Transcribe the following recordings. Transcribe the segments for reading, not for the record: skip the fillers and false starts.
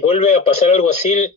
vuelve a pasar algo así,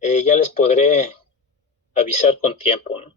ya les podré avisar con tiempo, ¿no?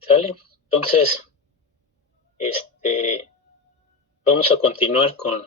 ¿Sale? Entonces, vamos a continuar con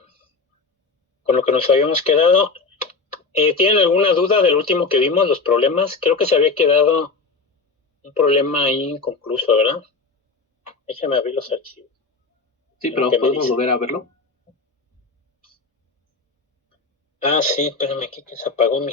lo que nos habíamos quedado. ¿Tienen alguna duda del último que vimos, los problemas? Creo que se había quedado un problema ahí inconcluso, ¿verdad? Déjame abrir los archivos. Sí, pero ¿podemos volver a verlo? Ah, sí, espérame aquí que se apagó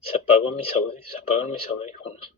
se apagaron mis audífonos.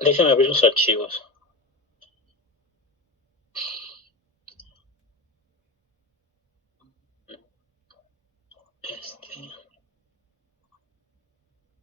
Déjame abrir los archivos.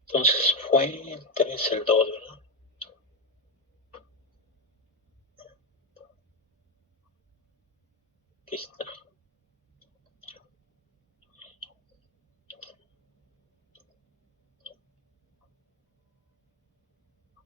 Entonces fue el 3, el 2, ¿verdad? Aquí está.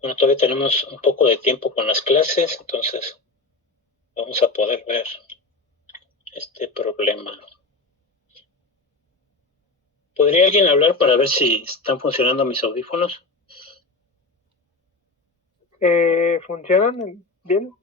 Bueno, todavía tenemos un poco de tiempo con las clases, entonces vamos a poder ver este problema. ¿Podría alguien hablar para ver si están funcionando mis audífonos? ¿Funcionan bien?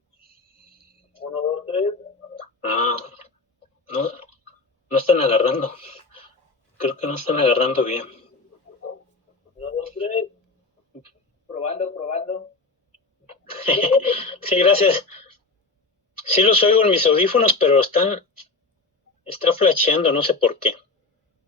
1, 2, 3. Ah, no están agarrando. Creo que no están agarrando bien. 1, 2, 3. Probando. Sí, gracias. Sí los oigo en mis audífonos, pero está flasheando, no sé por qué.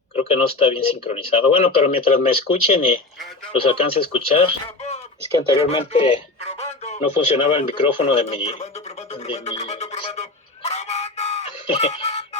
Creo que no está bien sincronizado. Bueno, pero mientras me escuchen y los alcance a escuchar, es que anteriormente no funcionaba el micrófono de mi...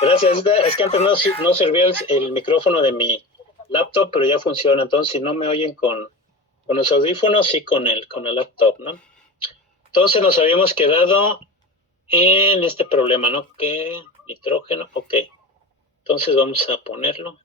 Gracias, es que antes no servía el micrófono de mi laptop, pero ya funciona. Entonces, si no me oyen con los audífonos, sí con el laptop, ¿no? Entonces nos habíamos quedado en este problema, ¿no? Que nitrógeno, ok. Entonces vamos a ponerlo.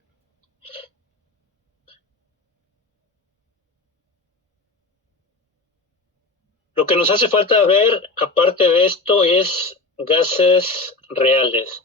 Lo que nos hace falta ver, aparte de esto, es gases reales.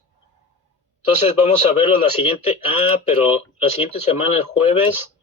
Entonces vamos a verlo la siguiente. Pero la siguiente semana, el jueves,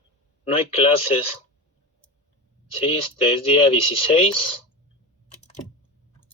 no hay clases. Sí, es día 16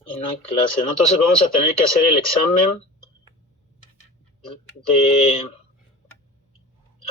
y no hay clases, ¿no? Entonces vamos a tener que hacer el examen de...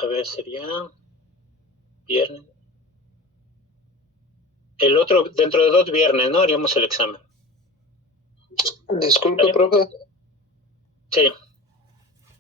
A ver, sería viernes. El otro, dentro de 2 viernes, ¿no? Haríamos el examen. Disculpe, profe. Sí.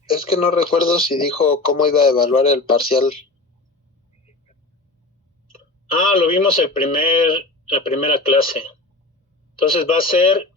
Es que no recuerdo si dijo cómo iba a evaluar el parcial. Lo vimos la primera clase. Entonces va a ser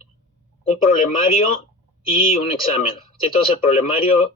un problemario y un examen. Sí, entonces el problemario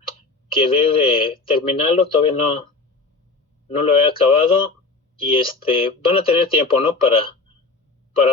quedé de terminarlo, todavía no lo he acabado y van a tener tiempo, ¿no? Para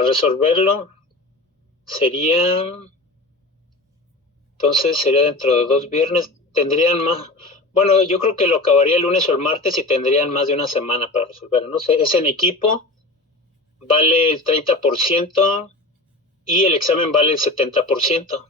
resolverlo. Entonces sería dentro de 2 viernes, tendrían más, bueno, yo creo que lo acabaría el lunes o el martes y tendrían más de una semana para resolverlo, no sé, es en equipo, vale el 30% y el examen vale el 70%.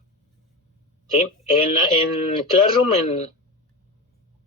¿Sí? En Classroom, en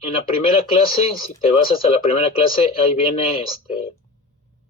la primera clase, si te vas hasta la primera clase, ahí viene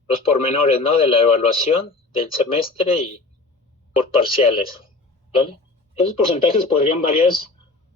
los pormenores, ¿no? De la evaluación del semestre y por parciales, ¿vale? Esos porcentajes podrían variar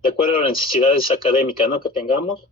de acuerdo a las necesidades académicas, ¿no? Que tengamos.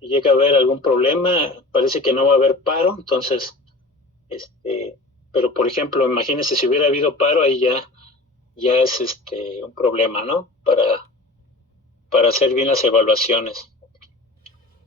Si llega a haber algún problema, parece que no va a haber paro, entonces, pero por ejemplo, imagínense si hubiera habido paro, ahí ya es un problema, ¿no? Para hacer bien las evaluaciones.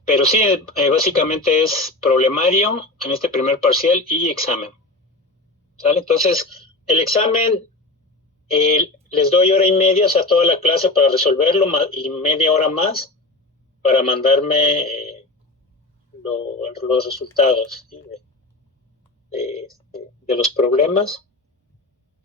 Pero sí, básicamente es problemario en este primer parcial y examen. ¿Sale? Entonces, el examen les doy 1:30, o sea, toda la clase para resolverlo y media hora más para mandarme los resultados, ¿sí? de los problemas.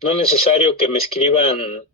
No es necesario que me escriban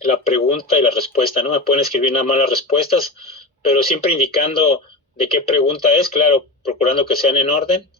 la pregunta y la respuesta, ¿no? Me pueden escribir nada más las respuestas, pero siempre indicando de qué pregunta es, claro, procurando que sean en orden.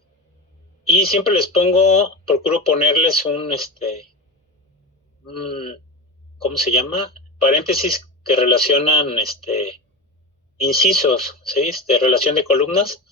Y siempre procuro ponerles un ¿cómo se llama? Paréntesis que relacionan incisos, ¿sí? Relación de columnas.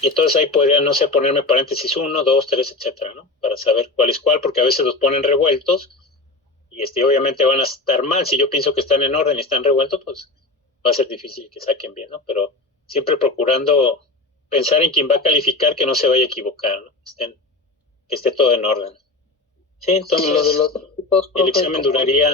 Y entonces ahí podría, no sé, ponerme paréntesis 1, 2, 3, etcétera, ¿no? Para saber cuál es cuál, porque a veces los ponen revueltos y obviamente van a estar mal. Si yo pienso que están en orden y están revueltos, pues va a ser difícil que saquen bien, ¿no? Pero siempre procurando pensar en quien va a calificar, que no se vaya a equivocar, ¿no? Que esté todo en orden. Sí, entonces el examen duraría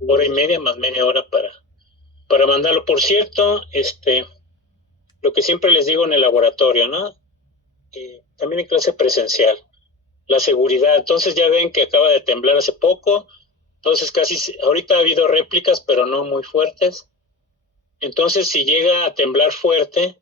1:30 más media hora para mandarlo. Por cierto, lo que siempre les digo en el laboratorio, ¿no? También en clase presencial, la seguridad. Entonces ya ven que acaba de temblar hace poco, entonces ahorita ha habido réplicas, pero no muy fuertes. Entonces si llega a temblar fuerte,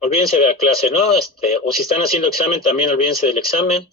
olvídense de la clase, ¿no? O si están haciendo examen, también olvídense del examen,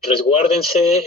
resguárdense,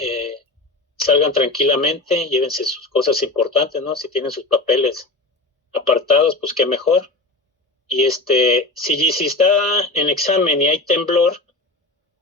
salgan tranquilamente, llévense sus cosas importantes, ¿no? Si tienen sus papeles apartados, pues qué mejor. Y si está en examen y hay temblor,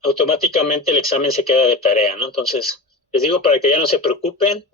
automáticamente el examen se queda de tarea, ¿no? Entonces, les digo para que ya no se preocupen,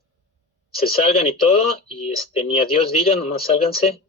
se salgan y todo, y ni adiós digan, nomás sálganse,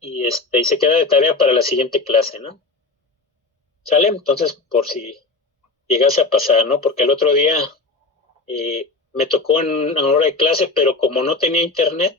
y se queda de tarea para la siguiente clase, ¿no? ¿Sale? Entonces, por si llegase a pasar, ¿no? Porque el otro día me tocó en una hora de clase, pero como no tenía internet,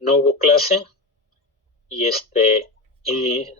no hubo clase, y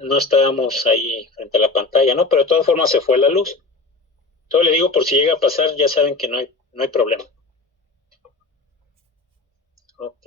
no estábamos ahí frente a la pantalla, ¿no? Pero de todas formas se fue la luz. Todo le digo, por si llega a pasar, ya saben que no hay problema. Ok.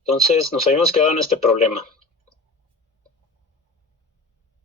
Entonces, nos habíamos quedado en este problema.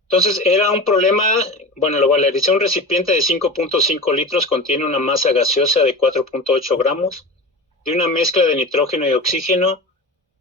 Entonces, era un problema, bueno, lo voy a leer. Dice, un recipiente de 5.5 litros contiene una masa gaseosa de 4.8 gramos de una mezcla de nitrógeno y oxígeno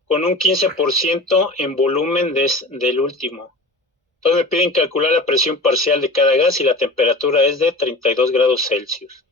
con un 15% en volumen del último. Entonces me piden calcular la presión parcial de cada gas y la temperatura es de 32 grados Celsius.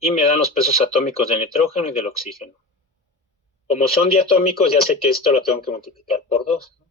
Y me dan los pesos atómicos del nitrógeno y del oxígeno. Como son diatómicos, ya sé que esto lo tengo que multiplicar por 2, ¿no?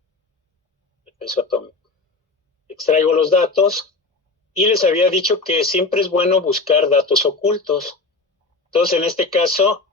El peso atómico. Extraigo los datos y les había dicho que siempre es bueno buscar datos ocultos. Entonces, en este caso,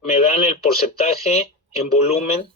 me dan el porcentaje en volumen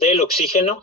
del oxígeno.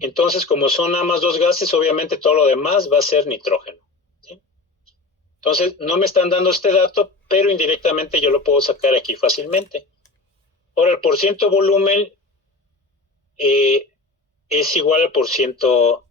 Entonces, como son nada más 2 gases, obviamente todo lo demás va a ser nitrógeno, ¿sí? Entonces, no me están dando este dato, pero indirectamente yo lo puedo sacar aquí fácilmente. Ahora, el porciento volumen es igual al porciento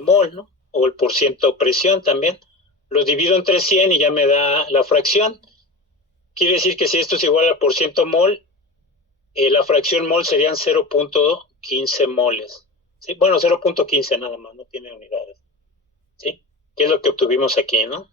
mol, ¿no? O el porciento presión también. Los divido entre 100 y ya me da la fracción. Quiere decir que si esto es igual al porciento mol, la fracción mol serían 0.15 moles. ¿Sí? Bueno, 0.15 nada más, no tiene unidades. ¿Sí? ¿Qué es lo que obtuvimos aquí, no?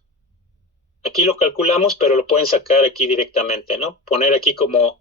Aquí lo calculamos, pero lo pueden sacar aquí directamente, ¿no? Poner aquí como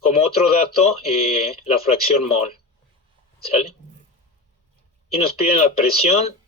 otro dato la fracción mol. ¿Sale? Y nos piden la presión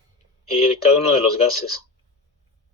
de cada uno de los gases.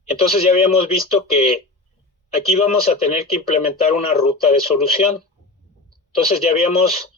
Entonces ya habíamos visto que aquí vamos a tener que implementar una ruta de solución. Entonces ya habíamos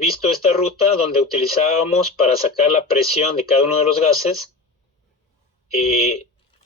visto esta ruta donde utilizábamos para sacar la presión de cada uno de los gases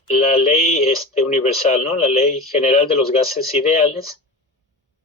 la ley universal, ¿no? La ley general de los gases ideales.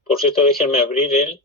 Por cierto, déjenme abrir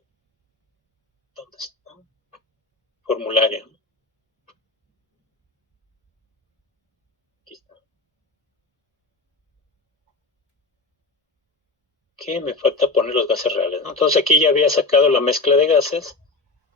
¿dónde está? Formulario. Aquí está. Que me falta poner los gases reales, ¿no? Entonces aquí ya había sacado la mezcla de gases.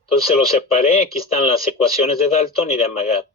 Entonces se los separé. Aquí están las ecuaciones de Dalton y de Amagat.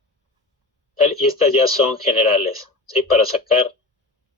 Y estas ya son generales, ¿sí? Para sacar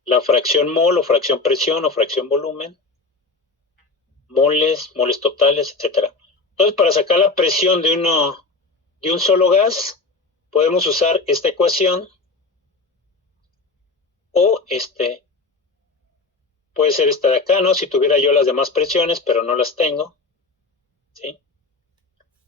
la fracción mol o fracción presión o fracción volumen, moles totales, etcétera. Entonces, para sacar la presión de un solo gas, podemos usar esta ecuación o puede ser esta de acá, ¿no? Si tuviera yo las demás presiones, pero no las tengo, ¿sí?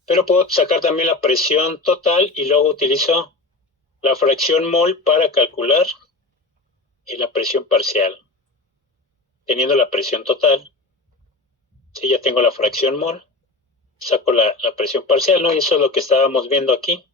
Pero puedo sacar también la presión total y luego utilizo la fracción mol para calcular la presión parcial. Teniendo la presión total, ¿sí? Ya tengo la fracción mol, saco la presión parcial, ¿no? Y eso es lo que estábamos viendo aquí.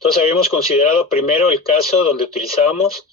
Entonces habíamos considerado primero el caso donde utilizábamos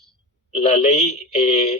la ley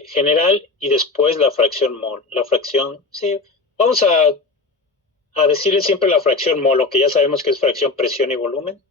general y después la fracción mol. La fracción, sí, vamos a decirle siempre la fracción mol, aunque ya sabemos que es fracción presión y volumen.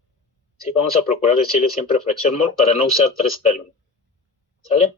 Sí, vamos a procurar decirle siempre fracción mol para no usar 3 términos. ¿Sale?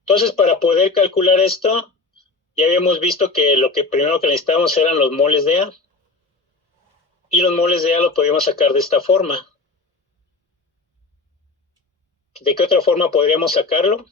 Entonces, para poder calcular esto, ya habíamos visto que lo que primero que necesitábamos eran los moles de A. Y los moles de A lo podíamos sacar de esta forma. ¿De qué otra forma podríamos sacarlo?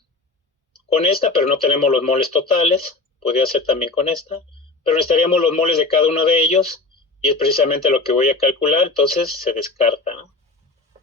Con esta, pero no tenemos los moles totales. Podría ser también con esta. Pero necesitaríamos los moles de cada uno de ellos. Y es precisamente lo que voy a calcular. Entonces se descarta, ¿no?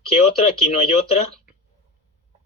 ¿Qué otra? Aquí no hay otra.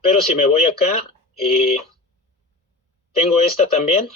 Pero si me voy acá, tengo esta también.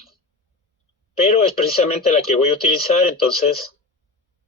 Pero es precisamente la que voy a utilizar. Entonces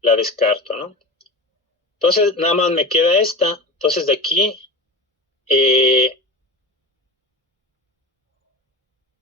la descarto, ¿no? Entonces nada más me queda esta. Entonces de aquí...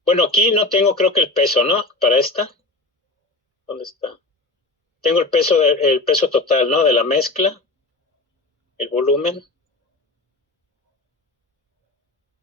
bueno, aquí no tengo creo que el peso, ¿no? Para esta. ¿Dónde está? Tengo el peso total, ¿no? De la mezcla. El volumen.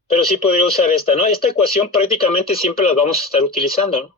Pero sí podría usar esta, ¿no? Esta ecuación prácticamente siempre la vamos a estar utilizando, ¿no?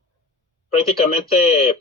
Prácticamente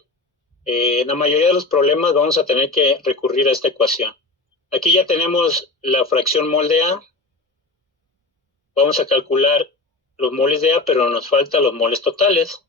en la mayoría de los problemas vamos a tener que recurrir a esta ecuación. Aquí ya tenemos la fracción mol de A. Vamos a calcular los moles de A, pero nos faltan los moles totales.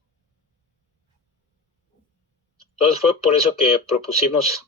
Entonces fue por eso que propusimos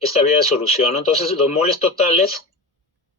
esta vía de solución, ¿no? Entonces los moles totales,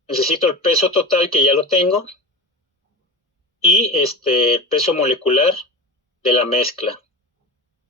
necesito el peso total que ya lo tengo y el peso molecular de la mezcla,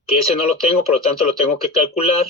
que ese no lo tengo, por lo tanto lo tengo que calcular.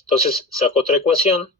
Entonces saco otra ecuación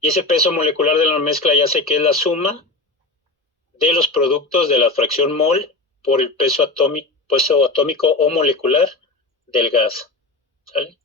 y ese peso molecular de la mezcla ya sé que es la suma de los productos de la fracción mol por el peso atómico o molecular del gas. ¿Sale?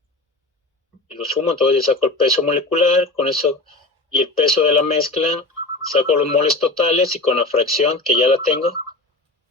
Y lo sumo, entonces ya saco el peso molecular, con eso, y el peso de la mezcla, saco los moles totales y con la fracción, que ya la tengo,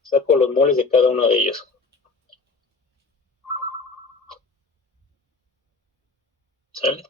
saco los moles de cada uno de ellos. ¿Sale?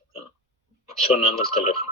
Sonando el teléfono.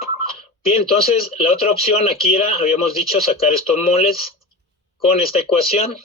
Bien, entonces la otra opción aquí era, habíamos dicho, sacar estos moles con esta ecuación,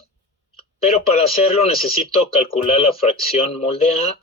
pero para hacerlo necesito calcular la fracción mol de A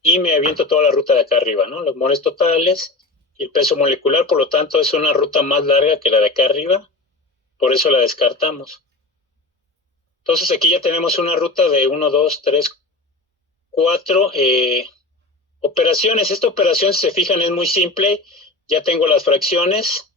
y me aviento toda la ruta de acá arriba, ¿no? Los moles totales y el peso molecular, por lo tanto es una ruta más larga que la de acá arriba, por eso la descartamos. Entonces aquí ya tenemos una ruta de 1, 2, 3, 4 operaciones. Esta operación, si se fijan, es muy simple. Ya tengo las fracciones,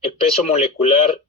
el peso molecular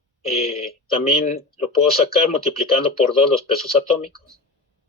también lo puedo sacar multiplicando por 2 los pesos atómicos.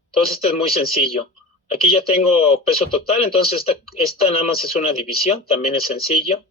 Entonces este es muy sencillo. Aquí ya tengo peso total, entonces esta nada más es una división, también es sencillo.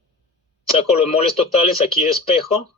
Saco los moles totales, aquí despejo,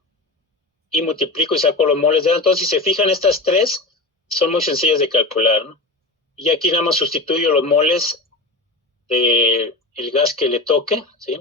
y multiplico y saco los moles de A. Entonces, si se fijan, estas tres son muy sencillas de calcular, ¿no? Y aquí nada más sustituyo los moles del gas que le toque, ¿sí?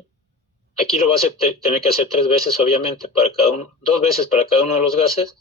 Aquí lo vas a tener que hacer 3 veces, obviamente, para cada uno, 2 veces para cada uno de los gases,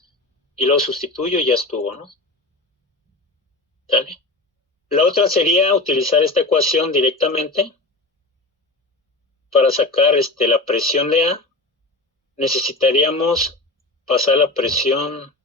y luego sustituyo y ya estuvo, ¿no? ¿Sale? La otra sería utilizar esta ecuación directamente para sacar la presión de A. Necesitaríamos pasar la presión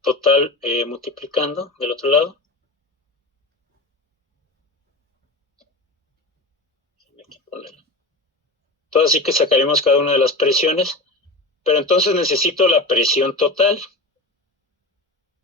total multiplicando del otro lado. Entonces sí que sacaremos cada una de las presiones, pero entonces necesito la presión total.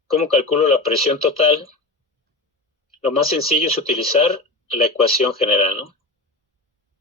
¿Cómo calculo la presión total? Lo más sencillo es utilizar la ecuación general, ¿no?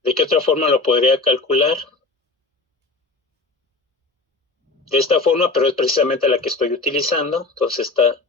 ¿De qué otra forma lo podría calcular? De esta forma, pero es precisamente la que estoy utilizando, entonces esta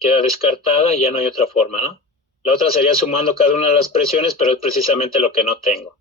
queda descartada y ya no hay otra forma, ¿no? La otra sería sumando cada una de las presiones, pero es precisamente lo que no tengo.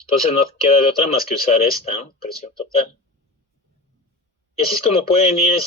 Entonces no queda de otra más que usar esta, ¿no? Presión total. Y así es como pueden ir,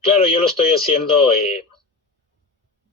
claro, yo lo estoy haciendo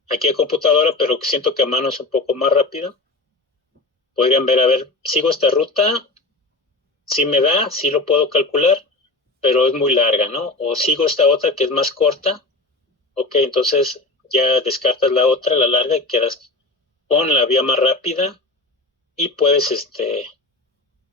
aquí a computadora, pero siento que a mano es un poco más rápido. Podrían ver, a ver, sigo esta ruta, sí me da, sí lo puedo calcular, pero es muy larga, ¿no? O sigo esta otra que es más corta, ok, entonces ya descartas la otra, la larga, y quedas con la vía más rápida y puedes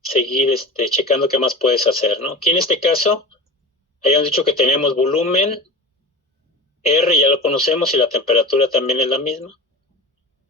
seguir checando qué más puedes hacer, ¿no? Aquí en este caso, habíamos dicho que teníamos volumen, R ya lo conocemos y la temperatura también es la misma.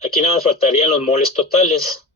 Aquí nada más faltarían los moles totales.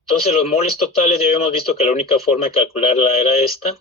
Entonces los moles totales ya habíamos visto que la única forma de calcularla era esta.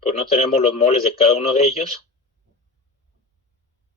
Pues no tenemos los moles de cada uno de ellos.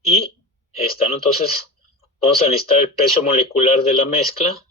Y esta, ¿no? Entonces vamos a necesitar el peso molecular de la mezcla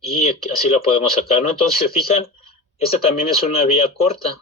y así la podemos sacar, ¿no? Entonces, se fijan, esta también es una vía corta,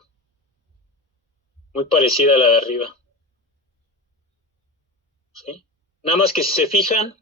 muy parecida a la de arriba. ¿Sí? Nada más que si se fijan,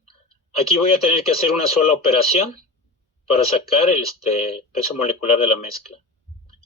aquí voy a tener que hacer una sola operación para sacar el peso molecular de la mezcla.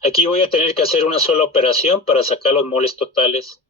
Aquí voy a tener que hacer una sola operación para sacar los moles totales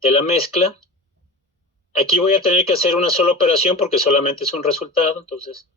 de la mezcla. Aquí voy a tener que hacer una sola operación porque solamente es un resultado, entonces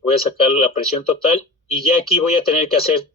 voy a sacar la presión total y ya aquí voy a tener que hacer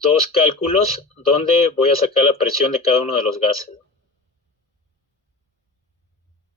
dos cálculos donde voy a sacar la presión de cada uno de los gases.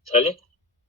¿Sale?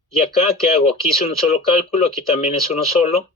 Y acá, ¿qué hago? Aquí hice un solo cálculo, aquí también es uno solo,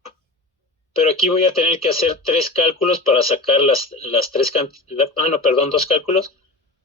pero aquí voy a tener que hacer tres cálculos para sacar las tres cantidades, dos cálculos,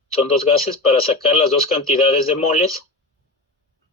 son dos gases, para sacar las dos cantidades de moles,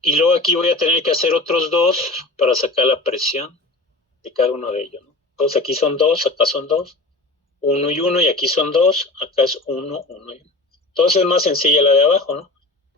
y luego aquí voy a tener que hacer otros dos para sacar la presión de cada uno de ellos, ¿no? Entonces aquí son dos, acá son dos, uno y uno, y aquí son dos, acá es uno, uno y uno. Entonces es más sencilla la de abajo, ¿no?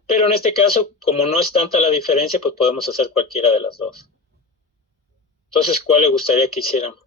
Pero en este caso, como no es tanta la diferencia, pues podemos hacer cualquiera de las dos. Entonces, ¿cuál le gustaría que hiciéramos?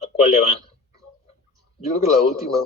¿A cuál le van? Yo creo que la última.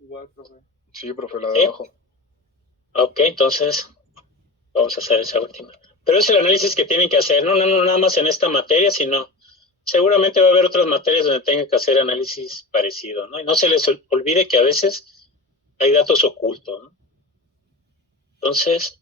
Igual, profe. Sí, profe, la de abajo. Ok, entonces vamos a hacer esa última. Pero es el análisis que tienen que hacer, no nada más en esta materia, sino seguramente va a haber otras materias donde tengan que hacer análisis parecido, ¿no? Y no se les olvide que a veces hay datos ocultos, ¿no? Entonces,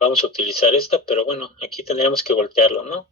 vamos a utilizar esta, pero bueno, aquí tendríamos que voltearlo, ¿no?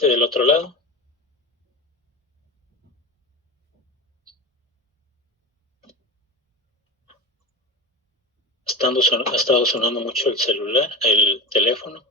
Del otro lado. Ha estado sonando mucho el celular, el teléfono,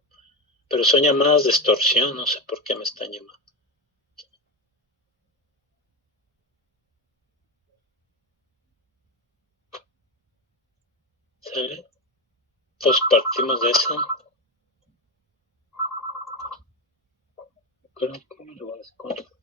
pero son llamadas de extorsión, no sé por qué me están llamando. ¿Sale? Pues partimos de eso. ¿Cómo lo voy a desconectar?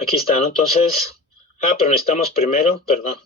Aquí está, ¿no? Entonces, pero necesitamos primero, perdón,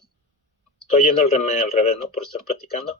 estoy yendo al revés, ¿no? Por estar platicando.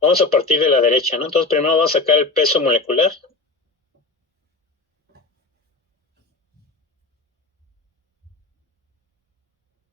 Vamos a partir de la derecha, ¿no? Entonces primero vamos a sacar el peso molecular.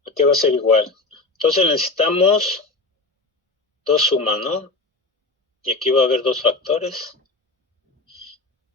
Aquí va a ser igual. Entonces necesitamos dos sumas, ¿no? Y aquí va a haber dos factores.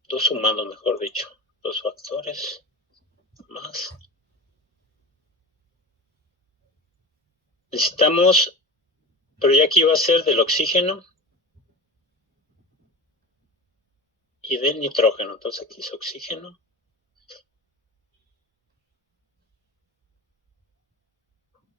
Dos sumados, mejor dicho. Dos factores más. Necesitamos, pero ya aquí va a ser del oxígeno y del nitrógeno. Entonces aquí es oxígeno.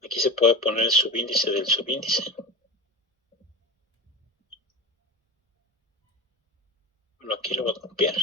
Aquí se puede poner el subíndice del subíndice. Bueno, aquí lo voy a copiar.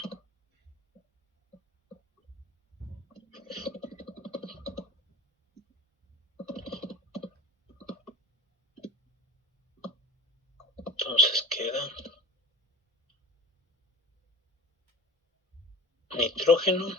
Entonces queda nitrógeno.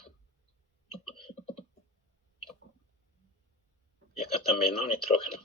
Y acá también, ¿no? Nitrógeno.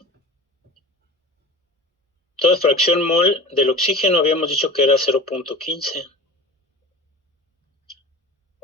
Entonces, fracción mol del oxígeno habíamos dicho que era 0.15.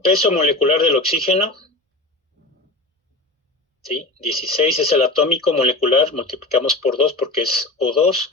Peso molecular del oxígeno, ¿sí? 16 es el atómico molecular, multiplicamos por 2 porque es O2.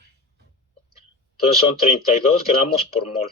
Entonces son 32 gramos por mol.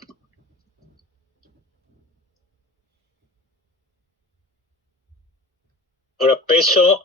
Ahora, peso,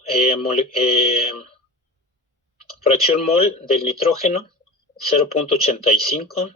fracción mol del nitrógeno, 0.85.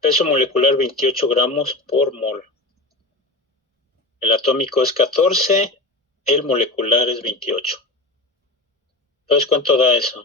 Peso molecular, 28 gramos por mol. El atómico es 14, el molecular es 28. Entonces, ¿cuánto da eso?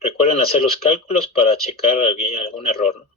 Recuerden hacer los cálculos para checar algún error, ¿no?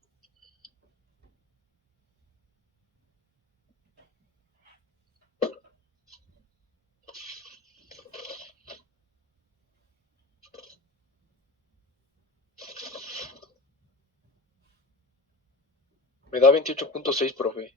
Me da 28.6, profe.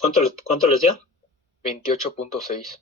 ¿Cuánto les dio? 28.6.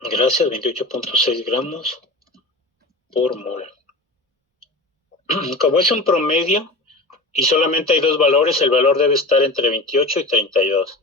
Gracias, 28.6 gramos por mol. Como es un promedio y solamente hay dos valores, el valor debe estar entre 28 y 32.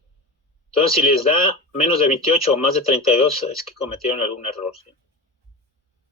Entonces, si les da menos de 28 o más de 32, es que cometieron algún error, ¿sí?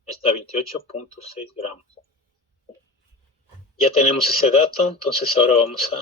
Está 28.6 gramos. Ya tenemos ese dato, entonces ahora vamos a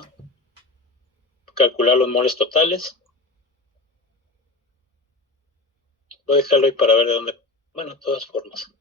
calcular los moles totales. Voy a dejarlo ahí para ver de dónde, bueno, de todas formas.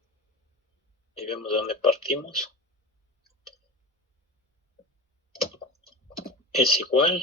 Y vemos de dónde partimos. Es igual.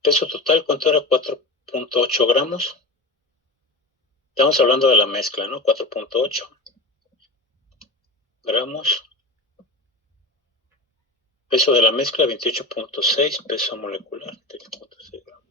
Peso total, ¿cuánto era? 4.8 gramos. Estamos hablando de la mezcla, ¿no? 4.8 gramos. Peso de la mezcla, 28.6. Peso molecular, 3.6 gramos.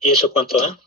¿Y eso cuánto da?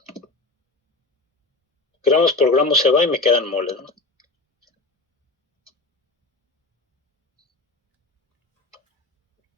Gramos por gramo se va y me quedan moles, ¿no?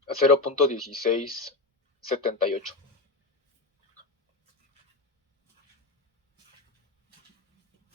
A 0.1678.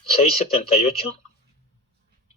¿678?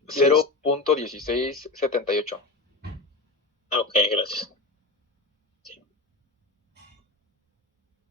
0.1678. Ah, ok, gracias. Sí.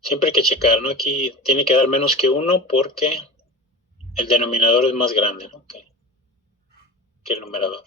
Siempre hay que checar, ¿no? Aquí tiene que dar menos que 1 porque el denominador es más grande, ¿no? que el numerador.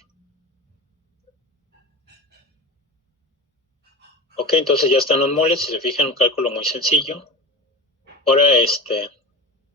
Ok, entonces ya están los moles. Si se fijan, un cálculo muy sencillo. Ahora,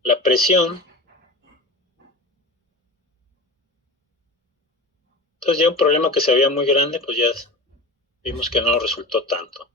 la presión. Entonces ya un problema que se veía muy grande, pues ya vimos que no resultó tanto.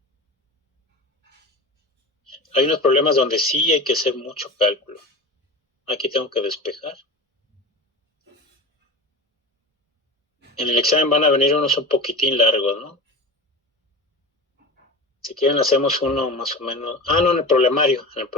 Hay unos problemas donde sí hay que hacer mucho cálculo. Aquí tengo que despejar. En el examen van a venir unos un poquitín largos, ¿no? Si quieren hacemos uno más o menos. Ah, no, en el problemario. En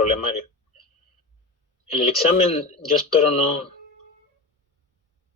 el examen yo espero no.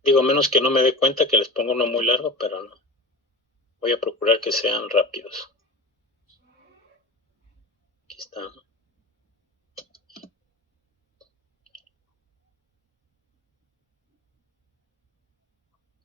Digo, menos que no me dé cuenta que les pongo uno muy largo, pero no. Voy a procurar que sean rápidos. Aquí está.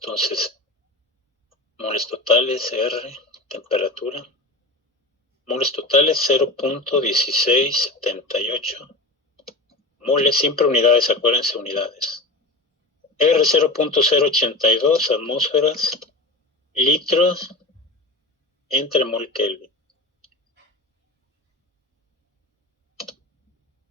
Entonces, moles totales, R, temperatura. Moles totales 0.1678. Moles, siempre unidades, acuérdense, unidades. R 0.082 atmósferas, litros entre mol Kelvin.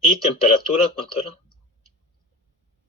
Y temperatura, ¿cuánto era?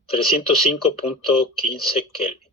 305.15 Kelvin.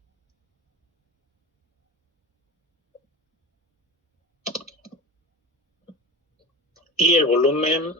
Y el volumen,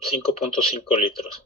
5.5 litros.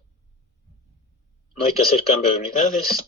No hay que hacer cambio de unidades.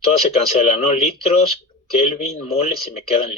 Todas se cancelan, ¿no? Litros, Kelvin, moles y me quedan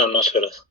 atmósferas.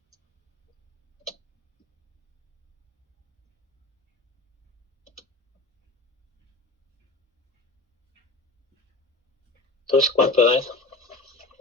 Entonces, ¿cuánto da eso?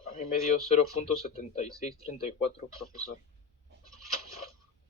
A mí me dio 0.7634, profesor.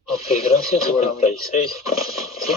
Ok, gracias. 76. ¿Sí?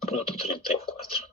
Punto 34.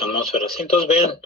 Atmósferas. Entonces, vean,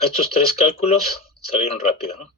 estos tres cálculos salieron rápido, ¿no?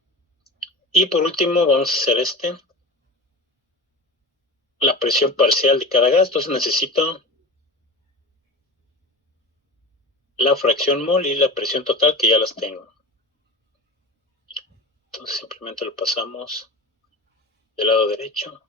Y por último, vamos a hacer la presión parcial de cada gas. Entonces necesito la fracción mol y la presión total, que ya las tengo. Entonces simplemente lo pasamos del lado derecho.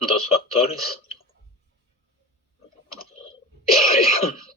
2 factores.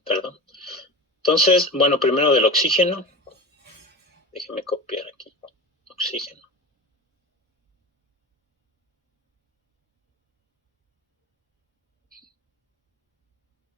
Perdón. Entonces, bueno, primero del oxígeno. Déjenme copiar aquí. Oxígeno.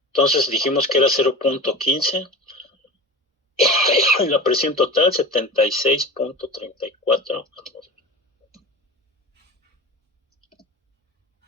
Entonces dijimos que era 0.15. La presión total, 76.34.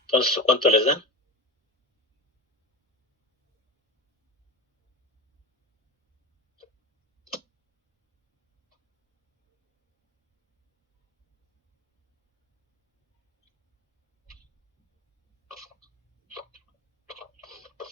Entonces, ¿cuánto les da?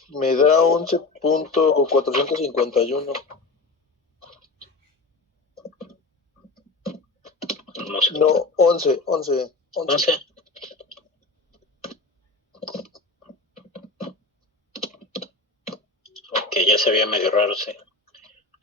Me da 11.451. No sé. No, 11. Ok, ya se veía medio raro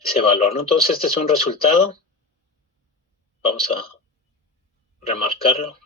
ese valor, ¿no? Entonces este es un resultado. Vamos a remarcarlo.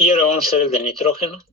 Y ahora vamos a hacer el de nitrógeno.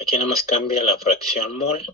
Aquí nada más cambia la fracción mol,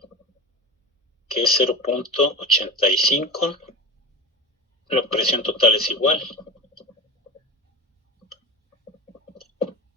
que es 0.85. La presión total es igual.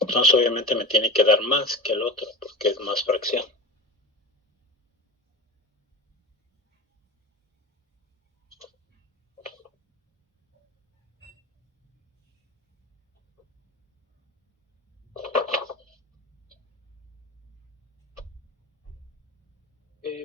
Entonces obviamente me tiene que dar más que el otro, porque es más fracción.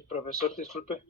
Profesor, disculpe.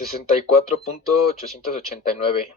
$64.889.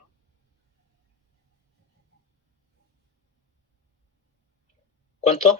¿Cuánto?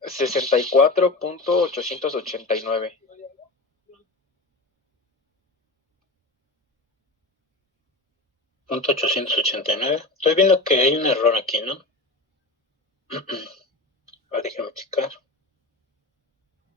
64.889. .889. Estoy viendo que hay un error aquí, ¿no? Ahora déjame checar.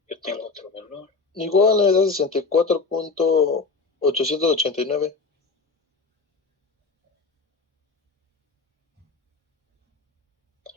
Yo tengo otro valor. Igual me da 64.889.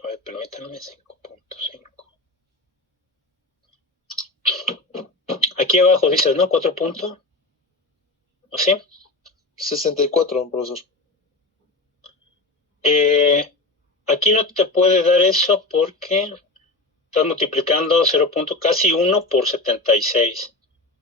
A ver, permítanme, 5.5. Aquí abajo dices, ¿no? 4 puntos. ¿O sí? 64, profesor. Aquí no te puede dar eso porque estás multiplicando 0. Casi 1 por 76.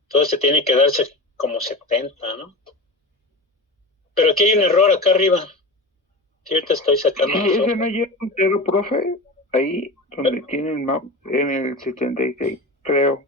Entonces te tiene que darse como 70, ¿no? Pero aquí hay un error acá arriba. Sí, ahorita estoy sacando. Sí, ese no lleva un cero, profe. Ahí donde tiene el map en el 76, creo.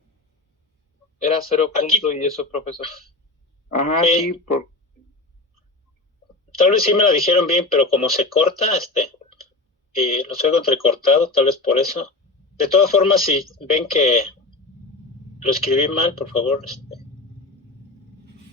Era 0 Aquí. punto y eso, profesor. Ajá, sí, Tal vez sí me la dijeron bien, pero como se corta, lo traigo entrecortado, tal vez por eso. De todas formas, si ven que lo escribí mal, por favor,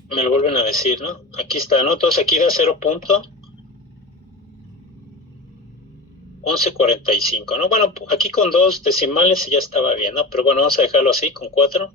me lo vuelven a decir, ¿no? Aquí está, ¿no? Entonces aquí da 0.1145, ¿no? Bueno, aquí con 2 decimales ya estaba bien, ¿no? Pero bueno, vamos a dejarlo así, con 4.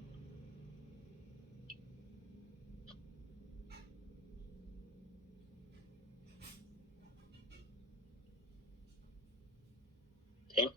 ¿Sí?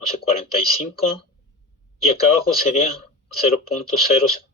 1145. Y acá abajo sería 0.076.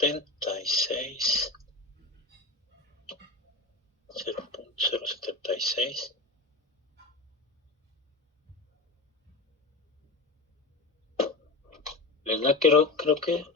0.076. Les da, creo que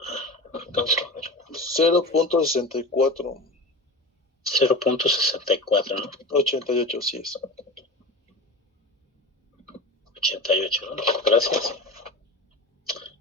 alcanzo a ver. 0.64. 0.64, ¿no? 88, sí es. 88, ¿no? Gracias.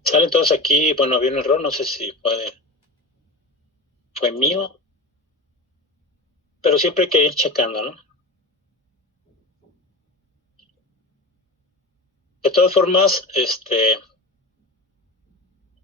Sale entonces aquí, bueno, había un error, no sé si fue mío, pero siempre hay que ir checando, ¿no? De todas formas,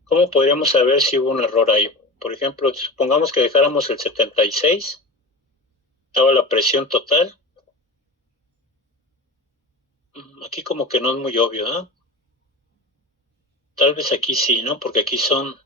¿cómo podríamos saber si hubo un error ahí? Por ejemplo, supongamos que dejáramos el 76, estaba la presión total. Aquí como que no es muy obvio, ¿eh? Tal vez aquí sí, ¿no? Porque aquí son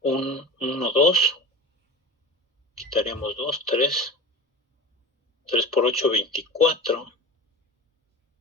1, 2, quitaríamos 2, 3 por 8, 24,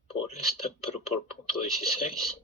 por esta, pero por punto 16.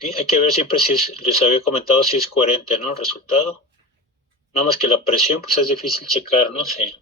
Y hay que ver siempre si les había comentado si es coherente, ¿no? El resultado. Nada más que la presión, pues es difícil checar, ¿no? Sí.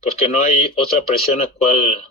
Porque no hay otra presión a cuál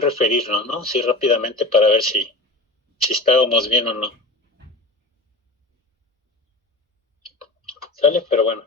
referirnos, ¿no? Sí, rápidamente para ver si estábamos bien o no. ¿Sale? Pero bueno,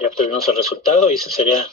ya tuvimos el resultado y esa sería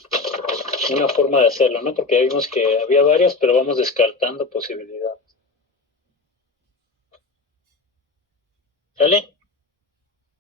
una forma de hacerlo, ¿no? Porque ya vimos que había varias, pero vamos descartando posibilidades. ¿Sale?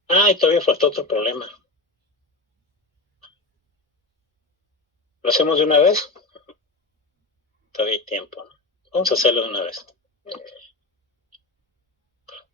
Ah, y todavía faltó otro problema. ¿Lo hacemos de una vez? Todavía hay tiempo, ¿no? Vamos a hacerlo de una vez.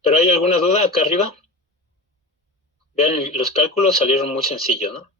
¿Pero hay alguna duda acá arriba? Vean, los cálculos salieron muy sencillos, ¿no?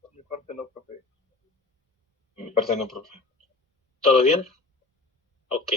Por mi parte no, profe. Mi parte no, profe. ¿Todo bien? Ok.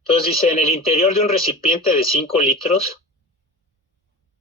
Entonces dice, en el interior de un recipiente de 5 litros,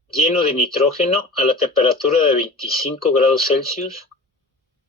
lleno de nitrógeno a la temperatura de 25 grados Celsius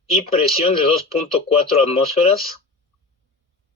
y presión de 2.4 atmósferas,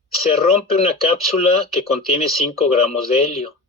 se rompe una cápsula que contiene 5 gramos de helio.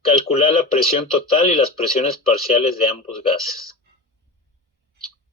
Calcular la presión total y las presiones parciales de ambos gases.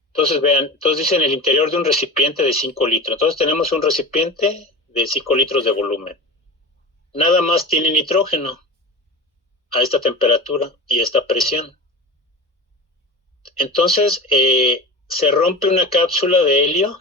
Entonces vean, entonces dice en el interior de un recipiente de 5 litros. Entonces tenemos un recipiente de 5 litros de volumen. Nada más tiene nitrógeno a esta temperatura y esta presión. Entonces se rompe una cápsula de helio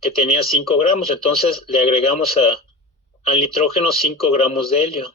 que tenía 5 gramos. Entonces le agregamos al nitrógeno 5 gramos de helio.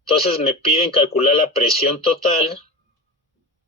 Entonces me piden calcular la presión total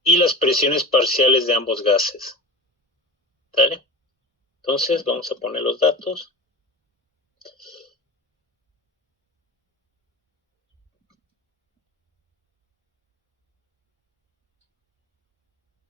y las presiones parciales de ambos gases. ¿Vale? Entonces vamos a poner los datos.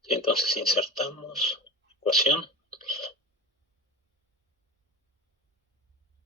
Y entonces insertamos ecuación.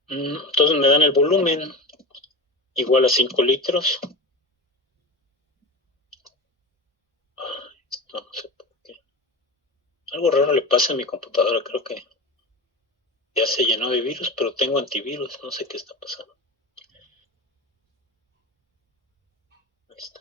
Entonces me dan el volumen igual a 5 litros. Esto no sé por qué. Algo raro le pasa a mi computadora, creo que ya se llenó de virus, pero tengo antivirus, no sé qué está pasando. Ahí está.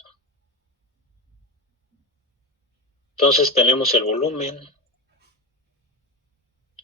Entonces tenemos el volumen.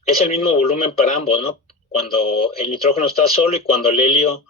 Es el mismo volumen para ambos, ¿no? Cuando el nitrógeno está solo y cuando el helio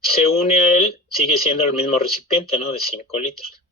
se une a él, sigue siendo el mismo recipiente, ¿no? De 5 litros.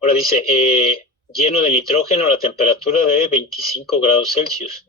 Ahora dice, lleno de nitrógeno a la temperatura de 25 grados Celsius.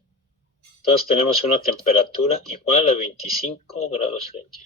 Entonces tenemos una temperatura igual a 25 grados Celsius.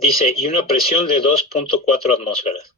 Dice, y una presión de 2.4 atmósferas.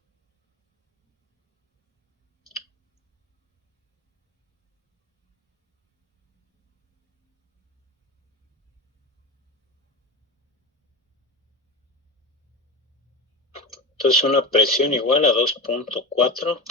Entonces una presión igual a 2.4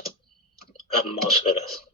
atmósferas.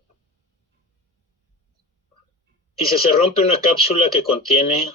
Dice, se rompe una cápsula que contiene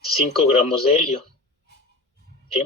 5 gramos de helio. ¿Sí?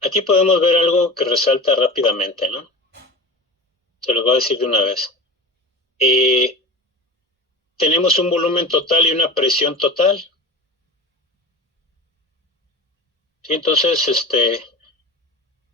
Aquí podemos ver algo que resalta rápidamente, ¿no? Se los voy a decir de una vez. Tenemos un volumen total y una presión total. ¿Sí? Entonces,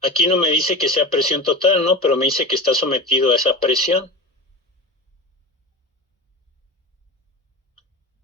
aquí no me dice que sea presión total, ¿no? Pero me dice que está sometido a esa presión.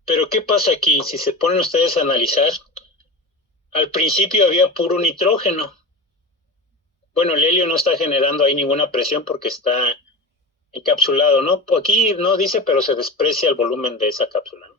Pero ¿qué pasa aquí? Si se ponen ustedes a analizar, al principio había puro nitrógeno. Bueno, el helio no está generando ahí ninguna presión porque está encapsulado, ¿no? Pues aquí no dice, pero se desprecia el volumen de esa cápsula, ¿no?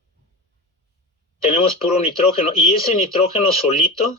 Tenemos puro nitrógeno, y ese nitrógeno solito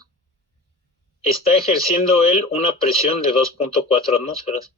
está ejerciendo él una presión de 2.4 atmósferas.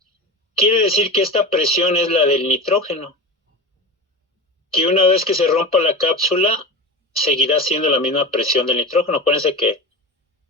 Quiere decir que esta presión es la del nitrógeno, que una vez que se rompa la cápsula, seguirá siendo la misma presión del nitrógeno. Acuérdense que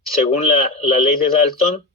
según la ley de Dalton,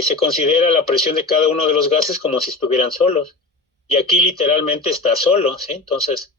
se considera la presión de cada uno de los gases como si estuvieran solos. Y aquí literalmente está solo, ¿sí? Entonces,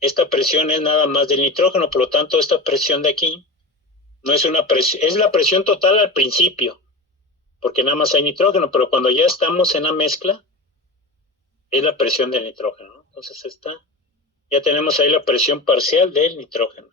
esta presión es nada más del nitrógeno, por lo tanto, esta presión de aquí no es una presión, es la presión total al principio, porque nada más hay nitrógeno, pero cuando ya estamos en la mezcla, es la presión del nitrógeno, ¿no? Entonces, ya tenemos ahí la presión parcial del nitrógeno.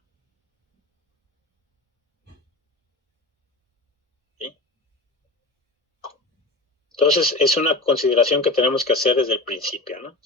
Entonces, es una consideración que tenemos que hacer desde el principio, ¿no?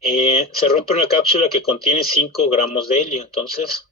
Se rompe una cápsula que contiene 5 gramos de helio, entonces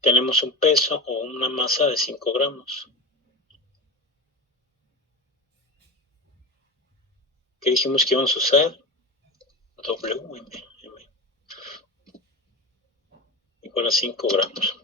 tenemos un peso o una masa de 5 gramos. ¿Qué dijimos que íbamos a usar? WM igual a 5 gramos.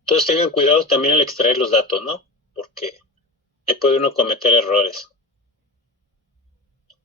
Entonces tengan cuidado también al extraer los datos, ¿no? Porque ahí puede uno cometer errores.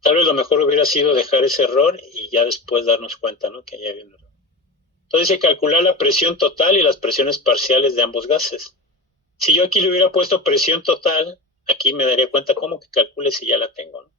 Tal vez lo mejor hubiera sido dejar ese error y ya después darnos cuenta, ¿no? Que ya había un error. Entonces hay que calcular la presión total y las presiones parciales de ambos gases. Si yo aquí le hubiera puesto presión total, aquí me daría cuenta cómo que calcule si ya la tengo, ¿no?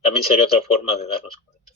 También sería otra forma de darnos cuenta.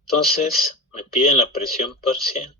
Entonces me piden la presión parcial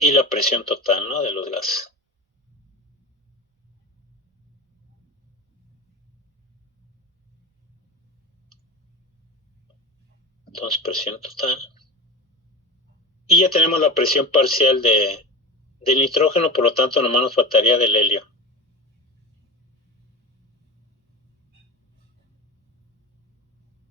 y la presión total, ¿no? De los gases. Entonces presión total. Y ya tenemos la presión parcial del nitrógeno, por lo tanto nomás nos faltaría del helio.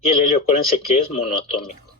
Y el helio, acuérdense que es monoatómico.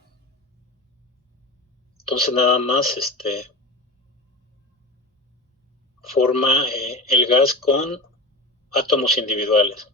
Entonces nada más forma el gas con átomos individuales.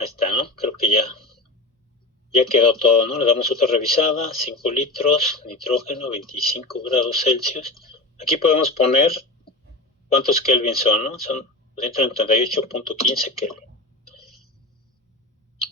Ahí está, ¿no? Creo que ya quedó todo, ¿no? Le damos otra revisada. 5 litros, nitrógeno, 25 grados Celsius. Aquí podemos poner cuántos Kelvin son, ¿no? Son 238.15 Kelvin.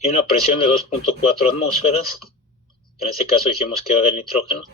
Y una presión de 2.4 atmósferas. En este caso dijimos que era del nitrógeno.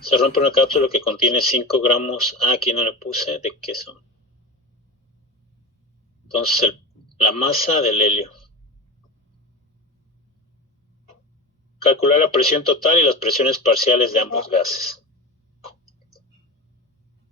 Se rompe una cápsula que contiene 5 gramos. Aquí no le puse de qué son. Entonces la masa del helio. Calcular la presión total y las presiones parciales de ambos gases.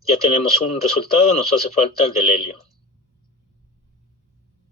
Ya tenemos un resultado, nos hace falta el del helio.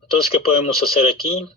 Entonces, ¿qué podemos hacer aquí?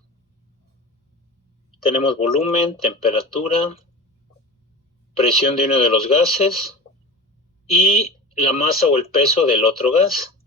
Tenemos volumen, temperatura, presión de uno de los gases y la masa o el peso del otro gas.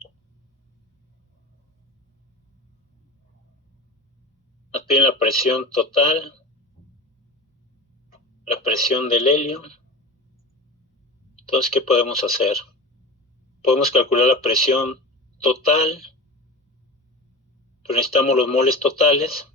Nos piden la presión total, la presión del helio. Entonces, ¿qué podemos hacer? Podemos calcular la presión total, pero necesitamos los moles totales.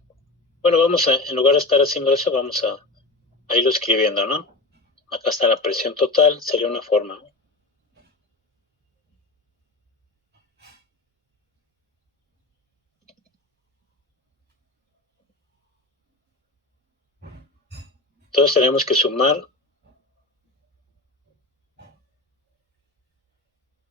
Bueno, en lugar de estar haciendo eso, vamos a irlo escribiendo, ¿no? Acá está la presión total, sería una forma, ¿no? Entonces tenemos que sumar.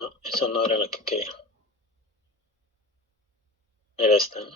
No, esa no era la que quería. Era esta, ¿no?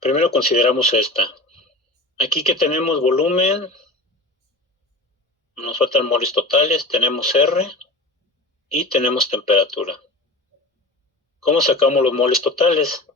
Primero consideramos esta. Aquí que tenemos volumen, nos faltan moles totales, tenemos R y tenemos temperatura. ¿Cómo sacamos los moles totales?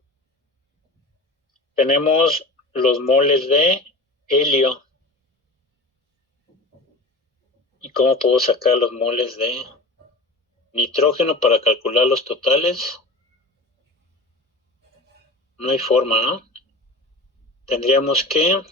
Tenemos los moles de helio. ¿Y cómo puedo sacar los moles de Nitrógeno para calcular los totales. No hay forma, ¿no? Tendríamos que...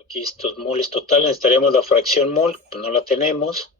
Aquí estos moles totales, necesitaríamos la fracción mol, pues no la tenemos.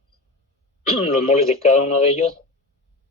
Los moles de cada uno de ellos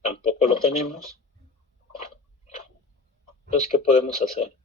tampoco lo tenemos. Entonces, ¿qué podemos hacer?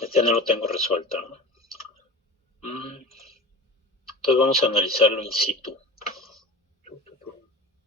Este no lo tengo resuelto, ¿no? Entonces vamos a analizarlo in situ.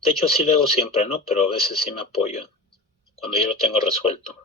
De hecho, sí lo hago siempre, ¿no? Pero a veces sí me apoyo cuando ya lo tengo resuelto.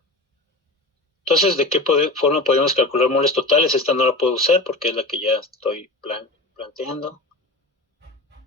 Entonces, ¿de qué forma podemos calcular moles totales? Esta no la puedo usar porque es la que ya estoy planteando.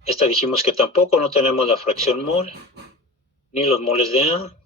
Esta dijimos que tampoco, no tenemos la fracción mol, ni los moles de A.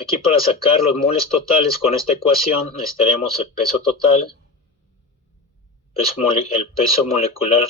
Aquí para sacar los moles totales con esta ecuación necesitaremos el peso total, el peso molecular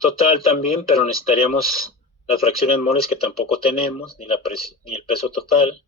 total también, pero necesitaríamos las fracciones moles que tampoco tenemos, ni el peso total.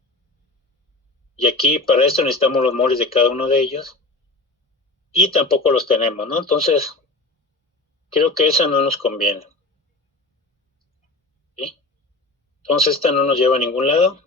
Y aquí para esto necesitamos los moles de cada uno de ellos, y tampoco los tenemos, ¿no? Entonces, creo que esa no nos conviene. ¿Sí? Entonces esta no nos lleva a ningún lado.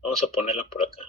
Vamos a ponerla por acá.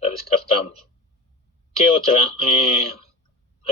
La descartamos. ¿Qué otra? Hay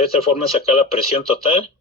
otra forma de sacar la presión total.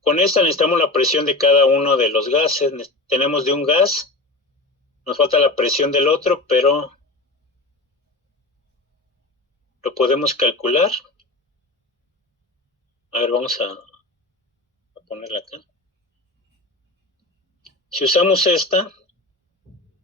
Con esta necesitamos la presión de cada uno de los gases. Tenemos de un gas. Nos falta la presión del otro, pero lo podemos calcular. A ver, vamos a ponerla acá. Si usamos esta,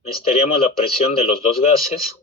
necesitaríamos la presión de los dos gases.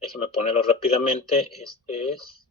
Déjenme ponerlo rápidamente. Este es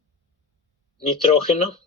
nitrógeno.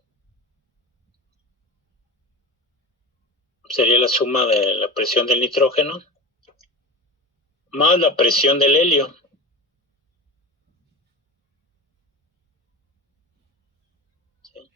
Sería la suma de la presión del nitrógeno más la presión del helio. ¿Sí?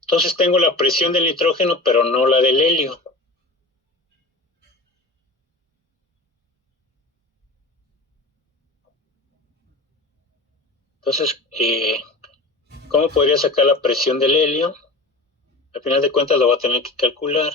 Entonces tengo la presión del nitrógeno, pero no la del helio. Entonces, ¿cómo podría sacar la presión del helio? Al final de cuentas lo voy a tener que calcular.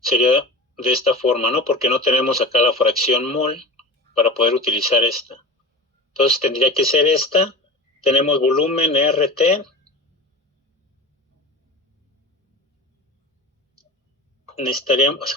Sería de esta forma, ¿no? Porque no tenemos acá la fracción mol para poder utilizar esta. Entonces tendría que ser esta. Tenemos volumen RT.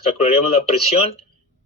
Calcularíamos la presión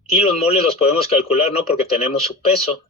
y los moles los podemos calcular, ¿no? Porque tenemos su peso.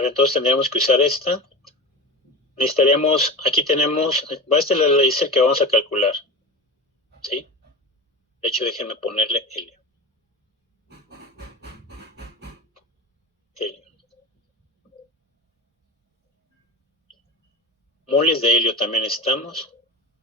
Entonces tendríamos que usar esta. Necesitaríamos, aquí tenemos, esta es la dice que vamos a calcular. ¿Sí? De hecho, déjenme ponerle helio. Moles de helio también necesitamos.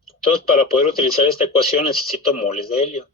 Entonces, para poder utilizar esta ecuación necesito moles de helio.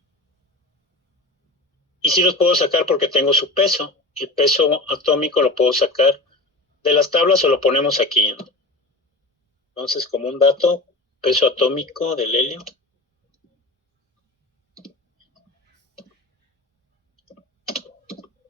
Y sí los puedo sacar porque tengo su peso. El peso atómico lo puedo sacar de las tablas o lo ponemos aquí, ¿no? Entonces, como un dato, peso atómico del helio.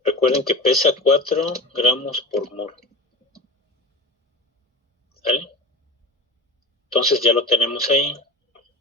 Recuerden que pesa 4 gramos por mol. ¿Vale? Entonces ya lo tenemos ahí.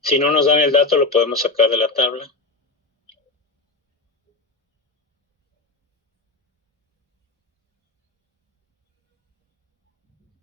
Si no nos dan el dato, lo podemos sacar de la tabla.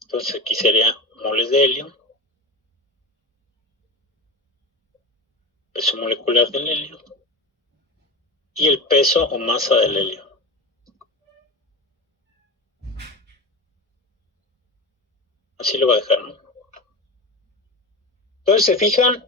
Entonces aquí sería moles de helio. Peso molecular del helio. Y el peso o masa del helio. Así lo voy a dejar, ¿no? Entonces se fijan,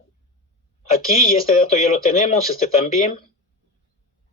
aquí y este dato ya lo tenemos, este también.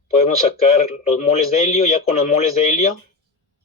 Podemos sacar los moles de helio, ya con los moles de helio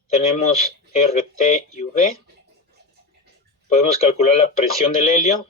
tenemos RT y V. Podemos calcular la presión del helio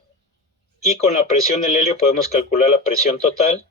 y con la presión del helio podemos calcular la presión total.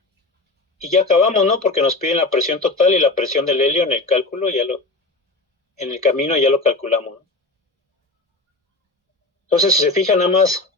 Y ya acabamos, ¿no? Porque nos piden la presión total y la presión del helio en el cálculo, ya lo en el camino ya lo calculamos, ¿no? Entonces, si se fijan, nada más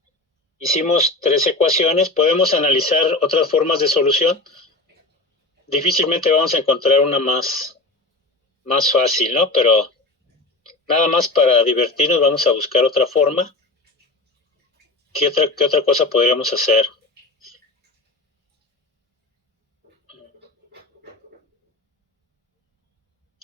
hicimos 3 ecuaciones. Podemos analizar otras formas de solución. Difícilmente vamos a encontrar una más fácil, ¿no? Pero nada más para divertirnos vamos a buscar otra forma. ¿Qué otra cosa podríamos hacer?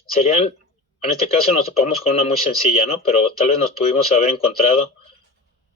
Serían, en este caso nos topamos con una muy sencilla, ¿no? Pero tal vez nos pudimos haber encontrado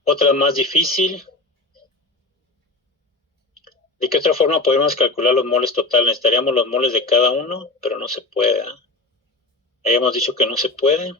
otra más difícil. ¿De qué otra forma podemos calcular los moles totales? Necesitaríamos los moles de cada uno, pero no se puede, ¿eh? Habíamos dicho que no se puede.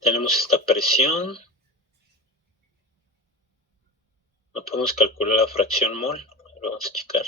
Tenemos esta presión. No podemos calcular la fracción mol. Lo vamos a checar.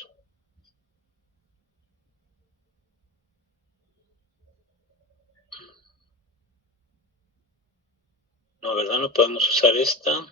No, ¿verdad? No podemos usar esta.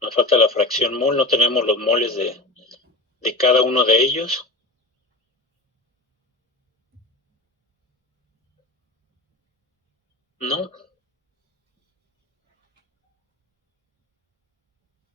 Nos falta la fracción mol. No tenemos los moles de cada uno de ellos. No.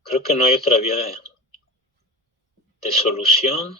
Creo que no hay otra vía de solución.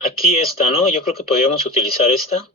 Aquí esta, ¿no? Yo creo que podríamos utilizar esta.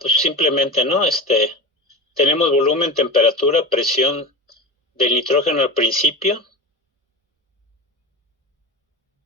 Pues simplemente, ¿no? Tenemos volumen, temperatura, presión del nitrógeno al principio.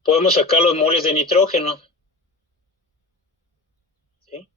Podemos sacar los moles de nitrógeno. ¿Sí?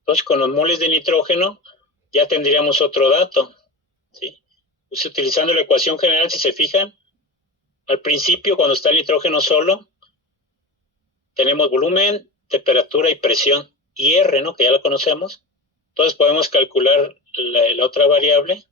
Entonces, con los moles de nitrógeno ya tendríamos otro dato. ¿Sí? Pues utilizando la ecuación general, si se fijan, al principio, cuando está el nitrógeno solo, tenemos volumen, temperatura y presión. Y R, ¿no? Que ya la conocemos. Entonces podemos calcular la otra variable,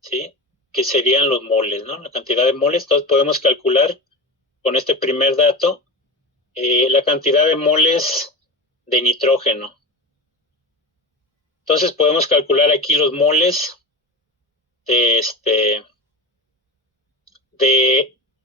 ¿sí? Que serían los moles, ¿no? La cantidad de moles. Entonces podemos calcular con este primer dato la cantidad de moles de nitrógeno. Entonces podemos calcular aquí los moles de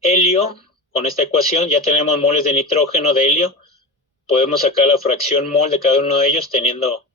helio. Con esta ecuación ya tenemos moles de nitrógeno, de helio. Podemos sacar la fracción mol de cada uno de ellos teniendo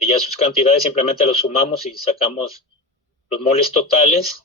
ya sus cantidades. Simplemente los sumamos y sacamos los moles totales.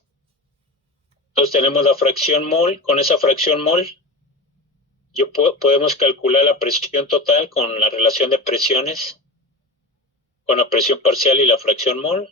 Entonces tenemos la fracción mol. Con esa fracción mol podemos calcular la presión total con la relación de presiones, con la presión parcial y la fracción mol.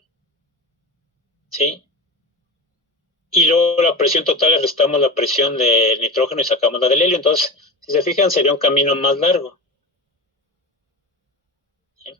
¿Sí? Y luego la presión total le restamos la presión del nitrógeno y sacamos la del helio. Entonces, si se fijan, sería un camino más largo. ¿Sí?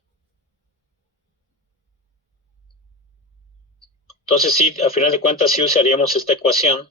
Entonces, sí, a final de cuentas, sí usaríamos esta ecuación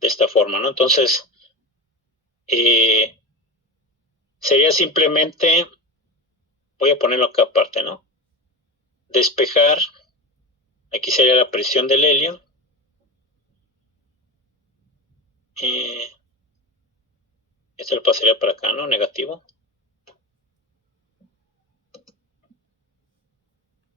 de esta forma, ¿no? Entonces, sería simplemente, voy a ponerlo acá aparte, ¿no? Despejar, aquí sería la presión del helio. Este lo pasaría para acá, ¿no? Negativo.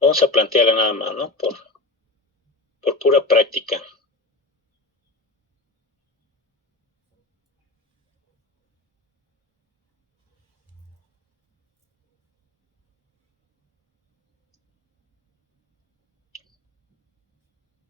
Vamos a plantearla nada más, ¿no? Por pura práctica.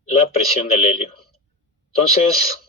La presión del helio. Entonces,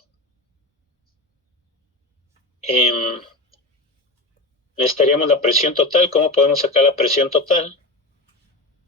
necesitaríamos la presión total. ¿Cómo podemos sacar la presión total?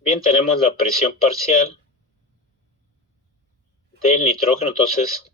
Bien, tenemos la presión parcial del nitrógeno. Entonces,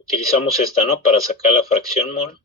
utilizamos esta, ¿no? Para sacar la fracción mol.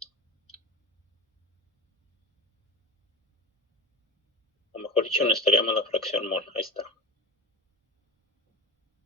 O mejor dicho, necesitaríamos la fracción mol. Ahí está.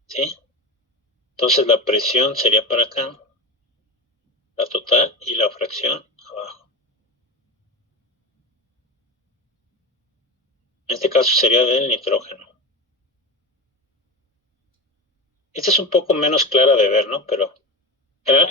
¿Sí? Entonces la presión sería para acá, la total, y la fracción abajo. En este caso sería del nitrógeno. Esta es un poco menos clara de ver, ¿no? Pero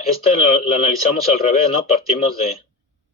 esta la analizamos al revés, ¿no? Partimos de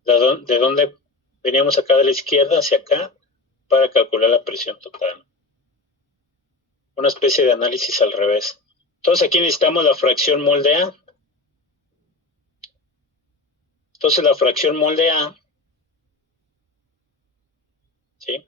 dónde veníamos acá de la izquierda hacia acá para calcular la presión total. Una especie de análisis al revés. Entonces aquí necesitamos la fracción mol de A. Entonces la fracción mol de A, ¿sí?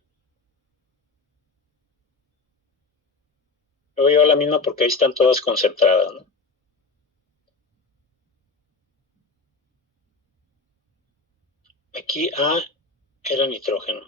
Me voy a llevar la misma porque ahí están todas concentradas, ¿no? Aquí A era nitrógeno.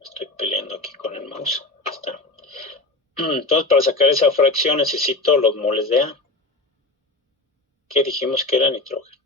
Estoy peleando aquí con el mouse. Ahí está. Entonces, para sacar esa fracción necesito los moles de A. Que dijimos que era nitrógeno.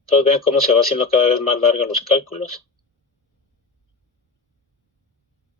Entonces, vean cómo se va haciendo cada vez más larga los cálculos.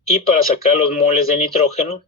Y para sacar los moles de nitrógeno,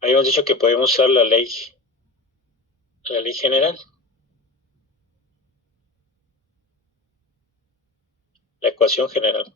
habíamos dicho que podíamos usar la ley general. La ecuación general.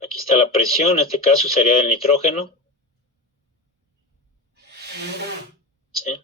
Aquí está la presión, en este caso sería del nitrógeno. ¿Sí?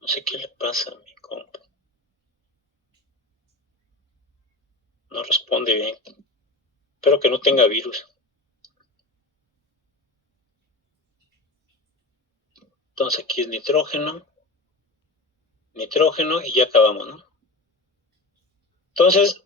No sé qué le pasa a mi compu. No responde bien. Espero que no tenga virus. Entonces aquí es nitrógeno y ya acabamos, ¿no? Entonces,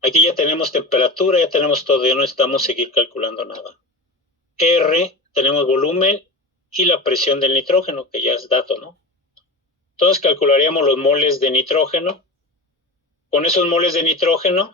aquí ya tenemos temperatura, ya tenemos todo, ya no necesitamos seguir calculando nada. R, tenemos volumen y la presión del nitrógeno, que ya es dato, ¿no? Entonces calcularíamos los moles de nitrógeno. Con esos moles de nitrógeno,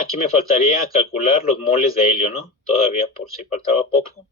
aquí me faltaría calcular los moles de helio, ¿no? Todavía por si faltaba poco.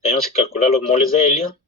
Tenemos que calcular los moles de helio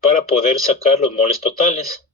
para poder sacar los moles totales.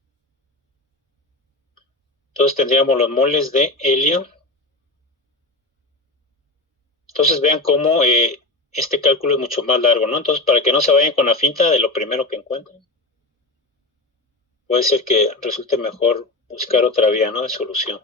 Entonces tendríamos los moles de helio. Entonces vean cómo este cálculo es mucho más largo, ¿no? Entonces para que no se vayan con la finta de lo primero que encuentren, puede ser que resulte mejor buscar otra vía, ¿no? De solución.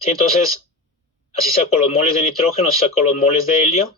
Sí, entonces así saco los moles de nitrógeno, saco los moles de helio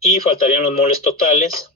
y faltarían los moles totales,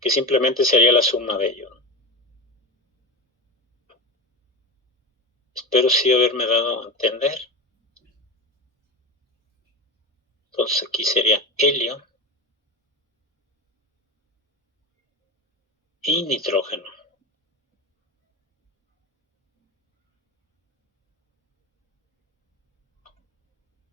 que simplemente sería la suma de ellos, ¿no? Espero sí haberme dado a entender. Entonces aquí sería helio y nitrógeno.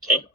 ¿Sí?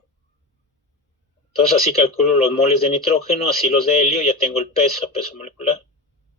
Entonces así calculo los moles de nitrógeno, así los de helio, ya tengo el peso molecular.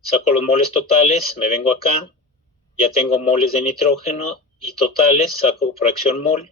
Saco los moles totales, me vengo acá, ya tengo moles de nitrógeno y totales, saco fracción mol.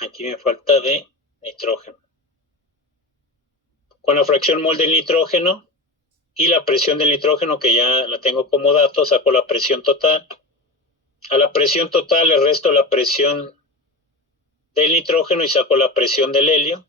Aquí me falta de nitrógeno. Con la fracción mol del nitrógeno y la presión del nitrógeno, que ya la tengo como dato, saco la presión total. A la presión total le resto la presión del nitrógeno y saco la presión del helio.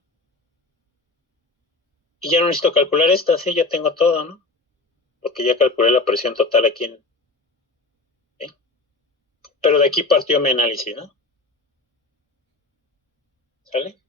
Y ya no necesito calcular esta, sí, ya tengo todo, ¿no? Porque ya calculé la presión total aquí. ¿Sí? Pero de aquí partió mi análisis, ¿no? ¿Sale?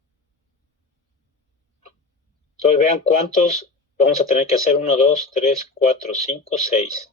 Entonces vean cuántos vamos a tener que hacer. 1, 2, 3, 4, 5, 6.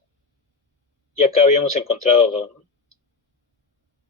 Y acá habíamos encontrado 2, ¿no?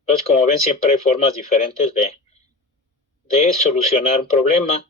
Entonces, como ven, siempre hay formas diferentes de solucionar un problema.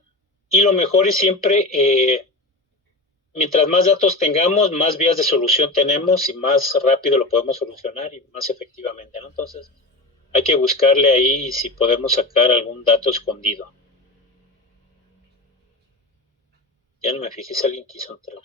Y lo mejor es siempre, mientras más datos tengamos, más vías de solución tenemos y más rápido lo podemos solucionar y más efectivamente, ¿no? Entonces, hay que buscarle ahí si podemos sacar algún dato escondido. Ya no me fijé si alguien quiso entrar.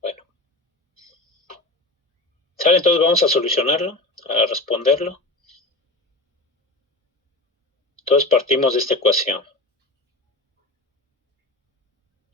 Bueno. ¿Sale? Entonces vamos a solucionarlo, a responderlo. Entonces partimos de esta ecuación.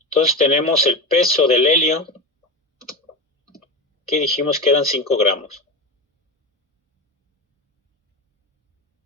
Entonces tenemos el peso del helio Aquí dijimos que eran 5 gramos.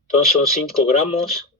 Entonces son 5 gramos.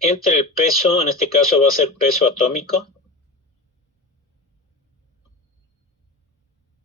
Entre el peso, en este caso va a ser peso atómico.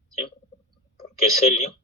¿Sí? Porque es helio.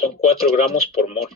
Son 4 gramos por mol.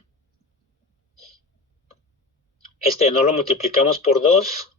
Este no lo multiplicamos por 2,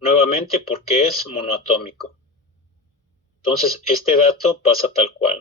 nuevamente porque es monoatómico. Entonces, este dato pasa tal cual.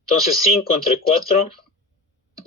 Entonces, 5 entre 4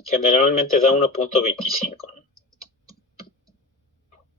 generalmente da 1.25. ¿No?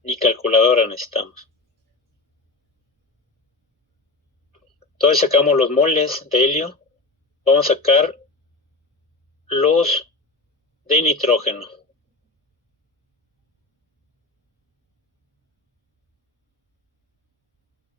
Ni calculadora necesitamos. Entonces, sacamos los moles de helio. Vamos a sacar los de nitrógeno.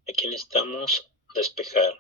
Aquí necesitamos despejar.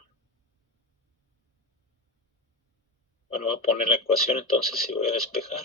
Bueno, voy a poner la ecuación entonces y voy a despejar.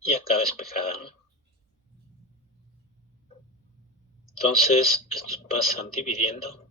Y acá despejada, ¿no? Entonces, estos pasan dividiendo.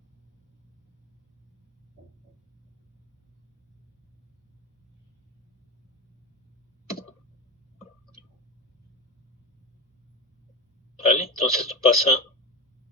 ¿Vale? Entonces esto pasa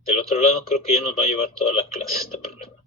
del otro lado. Creo que ya nos va a llevar toda la clase este problema.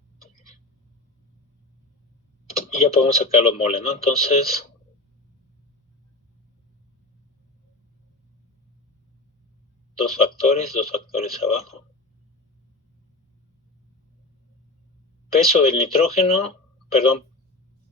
Y ya podemos sacar los moles, ¿no? Entonces, dos factores abajo. Peso del nitrógeno, perdón,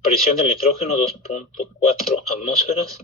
presión del nitrógeno 2.4 atmósferas.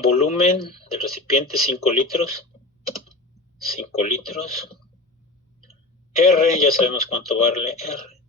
Volumen del recipiente 5 litros. 5 litros. R, ya sabemos cuánto vale R.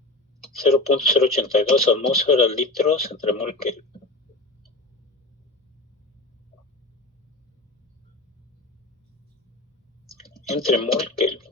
0.082 atmósferas litros entre mol Kelvin. Entre mol Kelvin.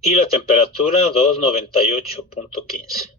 Y la temperatura 298.15.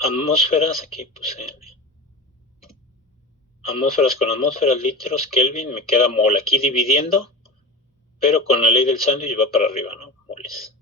Atmósferas, aquí puse atmósferas con atmósferas, litros, Kelvin, me queda mol. Aquí dividiendo, pero con la ley del sándwich va para arriba, ¿no? Moles.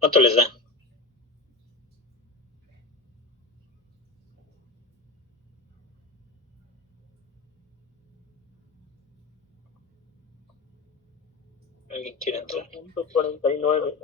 ¿Cuánto les da? ¿Alguien quiere entrar? 0.49.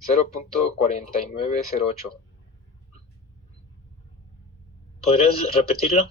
$0.4908. ¿Podrías repetirlo?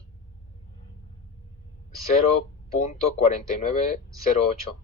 0.4908.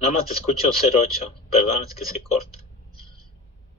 Nada más te escucho 08. Perdón, es que se corta.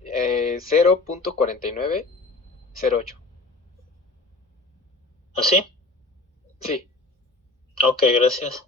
0.4908. ¿Así? Sí. Ok, gracias.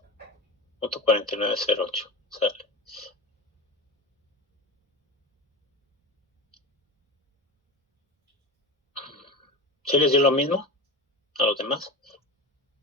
4908. Sale. ¿Sí les dio lo mismo a los demás?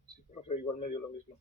Sí, profe, igual me dio lo mismo.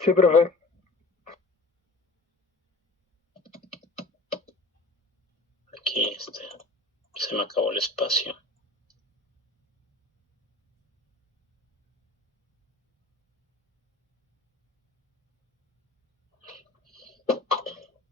Sí, profe. Aquí se me acabó el espacio.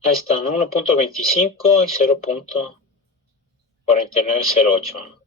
Ahí está, ¿no? 1.25 y 0.4908.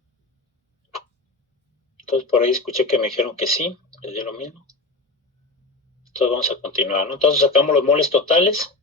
Entonces por ahí escuché que me dijeron que sí, les dio lo mismo. Entonces vamos a continuar, ¿no? Entonces sacamos los moles totales.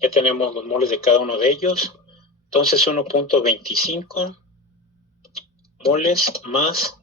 Ya tenemos los moles de cada uno de ellos. Entonces 1.25 moles más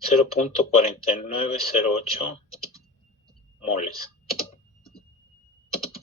0.4908 moles.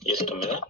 Y esto me da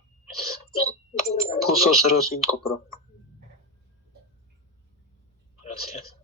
Puso 0.5, profe. Gracias.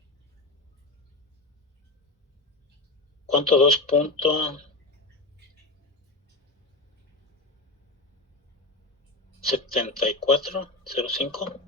¿Cuánto? 2.7405.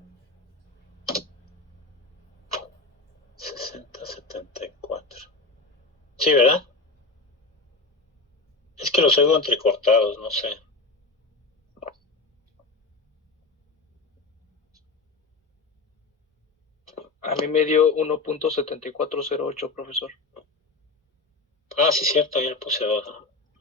6074. Sí, ¿verdad? Es que los oigo entrecortados, no sé. A mí me dio 1.7408, profesor. Ah, sí, cierto, ya le puse 2.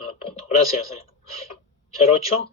1 punto. Gracias. 08.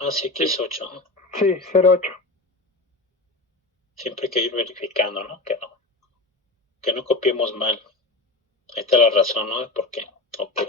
Ah, sí, aquí es 8. Sí, 08. Siempre hay que ir verificando, ¿no? Que no copiemos mal. Ahí está la razón, ¿no? ¿Por qué? Ok.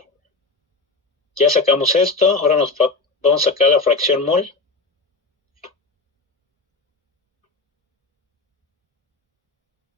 Ya sacamos esto. Ahora vamos a sacar la fracción mol.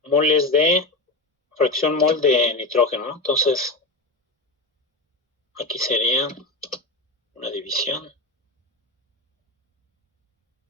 Moles de fracción mol de nitrógeno, ¿no? Entonces, aquí sería una división.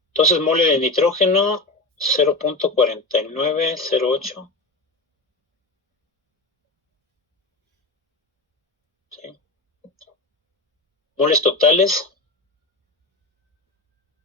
Entonces, mole de nitrógeno, 0.4908. ¿Sí? Moles totales,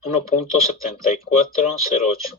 1.7408.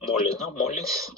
Moles, ¿no? Moles.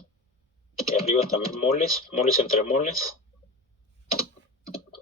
Y arriba también moles. Moles entre moles.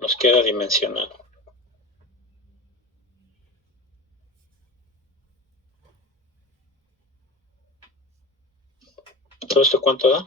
Nos queda dimensional. ¿Todo esto cuánto da?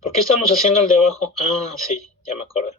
¿Por qué estamos haciendo el de abajo? Ah, sí, ya me acordé.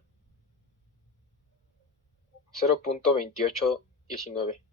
0.2819.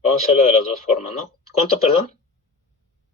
Vamos a hacerla de las dos formas, ¿no? ¿Cuánto, perdón?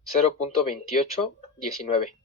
0.2819.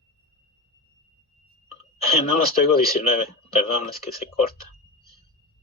Nada más te digo 19. Perdón, es que se corta.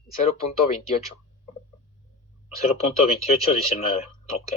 0.28. 0.2819. Ok.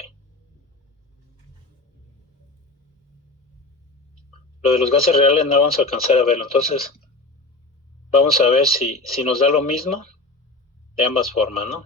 Lo de los gases reales no vamos a alcanzar a verlo. Entonces, vamos a ver si nos da lo mismo de ambas formas, ¿no?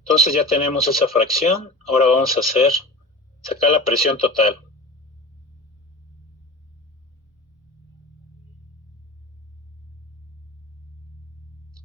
Entonces ya tenemos esa fracción. Ahora vamos a sacar la presión total.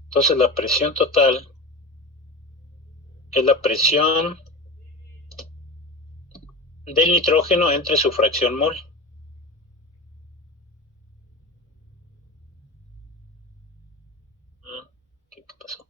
Entonces la presión total es la presión del nitrógeno entre su fracción mol. ¿Qué pasó?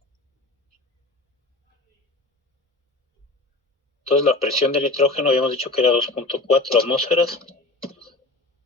Entonces la presión del nitrógeno habíamos dicho que era 2.4 atmósferas.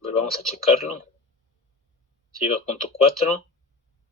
Vamos a checarlo. Sí, 2.4.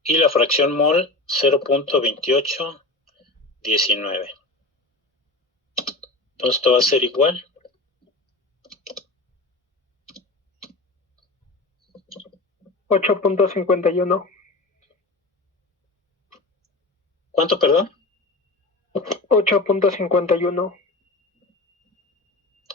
Y la fracción mol 0.2819. Entonces esto va a ser igual. $8.51. ¿Cuánto, perdón? 8.51.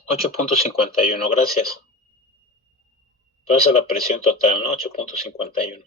8.51, gracias. Entonces la presión total, ¿no? 8.51.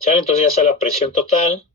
¿Sale? Entonces ya está la presión total.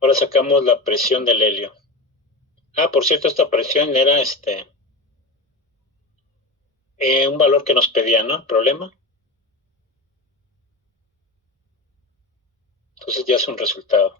Ahora sacamos la presión del helio. Ah, por cierto, esta presión era un valor que nos pedían, ¿no? ¿Problema? Entonces ya es un resultado.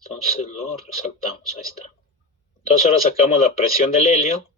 Entonces lo resaltamos, ahí está. Entonces ahora sacamos la presión del helio.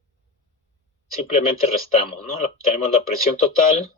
Simplemente restamos, ¿no? Tenemos la presión total,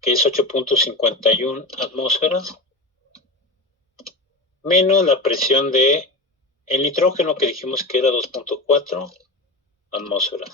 que es 8.51 atmósferas, menos la presión de el nitrógeno, que dijimos que era 2.4 atmósferas.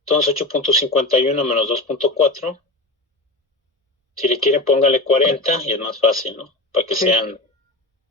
Entonces 8.51 menos 2.4. Si le quieren, póngale 40 y es más fácil, ¿no? Para que sean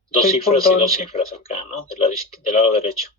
dos cifras y dos cifras acá, ¿no? Del lado derecho.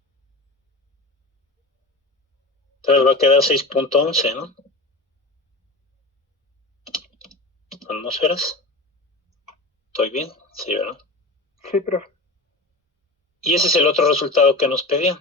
Entonces va a quedar 6.11, ¿no? Atmósferas. ¿Estoy bien? Sí, ¿verdad? Sí, profe. Y ese es el otro resultado que nos pedían.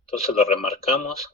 Entonces lo remarcamos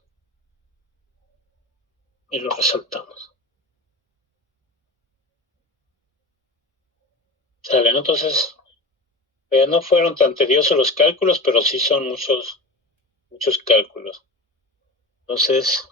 y lo resaltamos. ¿Sale? ¿No? Entonces, no fueron tan tediosos los cálculos, pero sí son muchos cálculos. Entonces,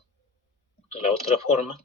la otra forma.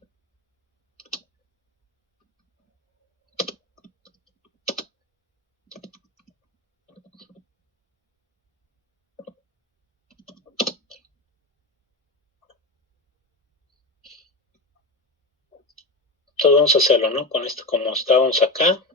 Todo vamos a hacerlo, ¿no? Con esto, como estábamos acá.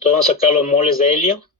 Todos vamos a sacar los moles de helio.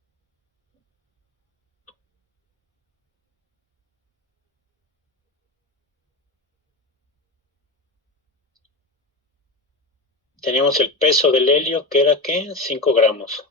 Teníamos el peso del helio, que era, ¿qué? 5 gramos.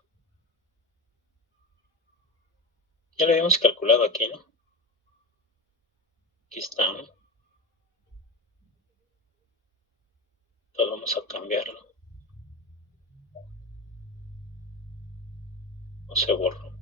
Ya lo habíamos calculado aquí, ¿no? Aquí está, ¿no? Entonces vamos a cambiarlo. No se borra.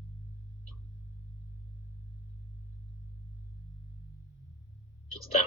Aquí está.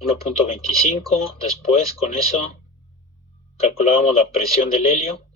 1.25. Después, con eso, calculábamos la presión del helio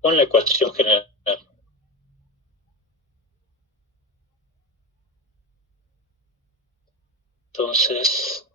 con la ecuación general. Entonces,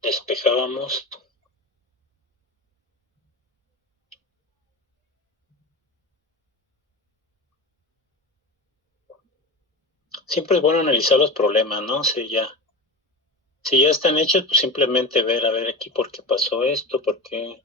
despejábamos. Siempre es bueno analizar los problemas, ¿no? Si ya están hechos, pues simplemente ver, a ver aquí por qué pasó esto, por qué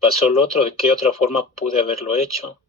pasó lo otro, de qué otra forma pude haberlo hecho.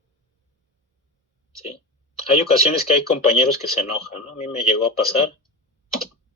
¿Sí? Hay ocasiones que hay compañeros que se enojan, ¿no? A mí me llegó a pasar.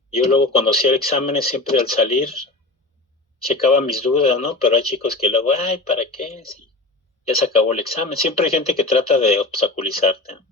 Yo luego cuando hacía exámenes, siempre al salir, checaba mis dudas, ¿no? Pero hay chicos que luego, ay, ¿para qué? Si ya se acabó el examen. Siempre hay gente que trata de obstaculizarte, ¿no?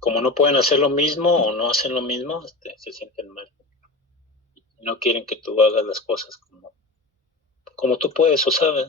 Como no pueden hacer lo mismo o no hacen lo mismo, se sienten mal. No quieren que tú hagas las cosas como tú puedes o sabes.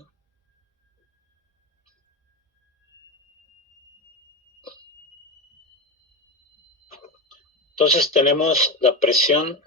Entonces tenemos la presión.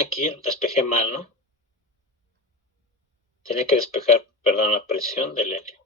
Aquí despejé mal, ¿no? Tenía que despejar, perdón, la presión del helio.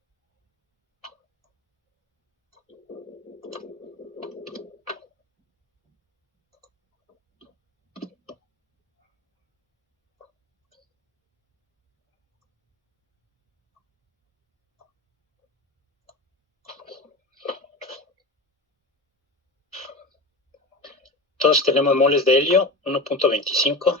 Entonces tenemos moles de helio, 1.25.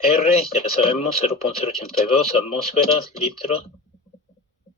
R, ya sabemos, 0.082 atmósferas, litros,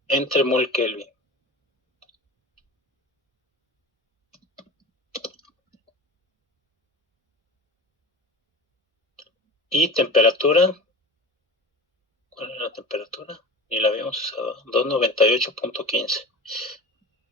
entre mol Kelvin. Y temperatura, ¿cuál era la temperatura? Ni la habíamos usado, 298.15.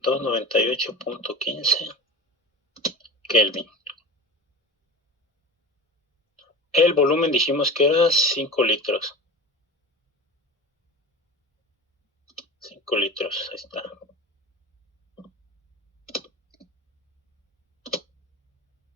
298.15 Kelvin. El volumen dijimos que era 5 litros. 5 litros, ahí está.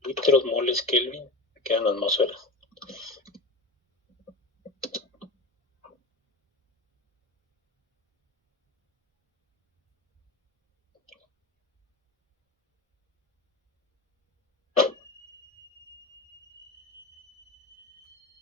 Litros, moles, Kelvin, me quedan atmósferas.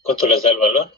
¿Cuánto les da el valor?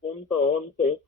$6.11.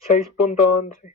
$6.11.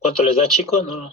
¿Cuánto les da, chicos? No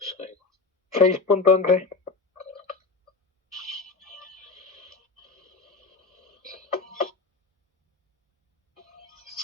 sé. 6.11.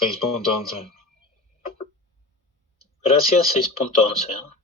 $6.11. Gracias, 6.11. ¿No?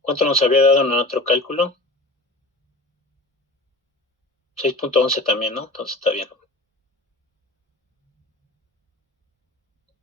¿Cuánto nos había dado en otro cálculo? 6.11 también, ¿no? Entonces está bien.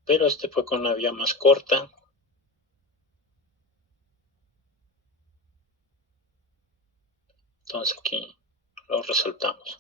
Pero este fue con una vía más corta. Entonces aquí lo resaltamos.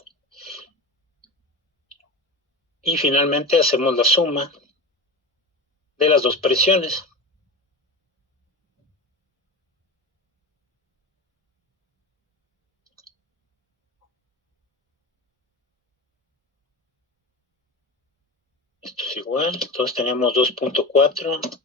Y finalmente hacemos la suma de las dos presiones. Esto es igual, entonces tenemos 2.4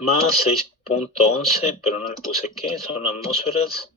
más 6.11, pero no le puse qué, son atmósferas.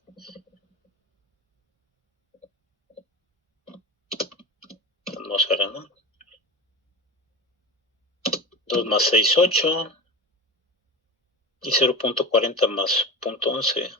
Atmósfera, ¿no? 2 más 6, 8. Y 0.40 más 0.11,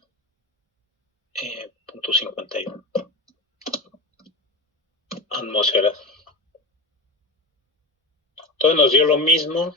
0.51. Atmósfera. Entonces nos dio lo mismo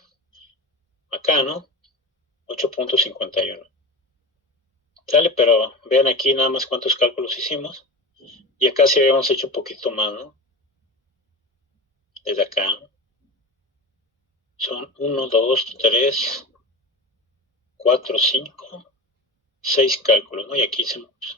acá, ¿no? 8.51. ¿Sale? Pero vean aquí nada más cuántos cálculos hicimos. Y acá sí habíamos hecho un poquito más, ¿no? Desde acá, ¿no? Son 1, 2, 3, 4, 5, 6 cálculos, ¿no? Y aquí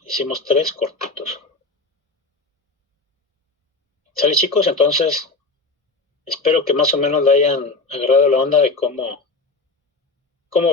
hicimos 3 cortitos. ¿Sale, chicos? Entonces, espero que más o menos le hayan agarrado la onda de cómo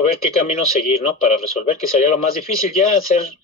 ver qué camino seguir, ¿no? Para resolver, que sería lo más difícil. Ya hacer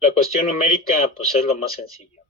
la cuestión numérica, pues es lo más sencillo.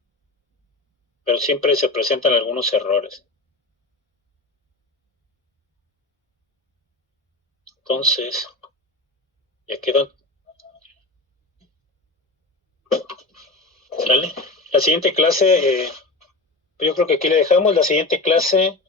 Pero siempre se presentan algunos errores. Entonces, ya quedó. ¿Vale? La siguiente clase, yo creo que aquí le dejamos. La siguiente clase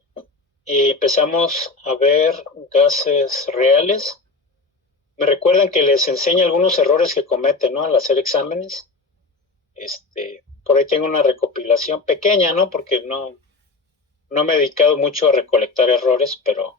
empezamos a ver gases reales. Me recuerdan que les enseña algunos errores que cometen, ¿no? Al hacer exámenes. Por ahí tengo una recopilación pequeña, ¿no? Porque no me he dedicado mucho a recolectar errores, pero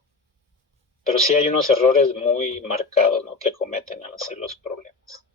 sí hay unos errores muy marcados, ¿no? Que cometen al hacer los problemas.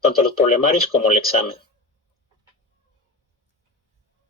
Tanto los problemarios como el examen.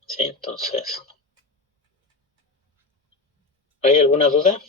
Sí, entonces. ¿Hay alguna duda?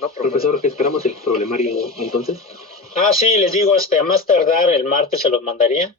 No, profesor, esperamos el problemario entonces. Sí, les digo, a más tardar el martes se los mandaría.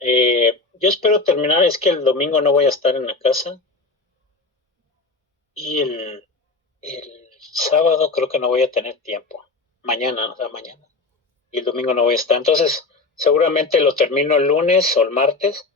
Yo espero terminar, es que el domingo no voy a estar en la casa. Y el sábado creo que no voy a tener tiempo. Mañana. Y el domingo no voy a estar. Entonces, seguramente lo termino el lunes o el martes.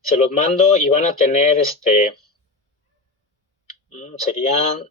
Se los mando y van a tener serían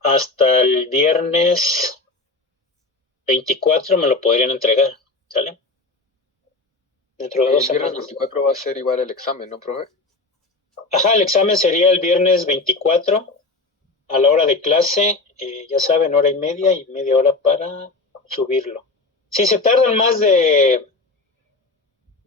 hasta el viernes 24 me lo podrían entregar, ¿sale? Dentro de 2 El viernes semanas. 24 va a ser igual el examen, ¿no, profe? Ajá, el examen sería el viernes 24 a la hora de clase, ya saben, 1:30 y media hora para subirlo. Si se tardan más de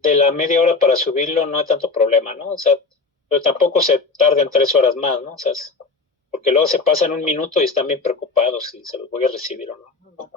la media hora para subirlo, no hay tanto problema, ¿no? O sea, pero tampoco se tarden 3 horas más, ¿no? O sea, porque luego se pasan 1 minuto y están bien preocupados si se los voy a recibir o no. No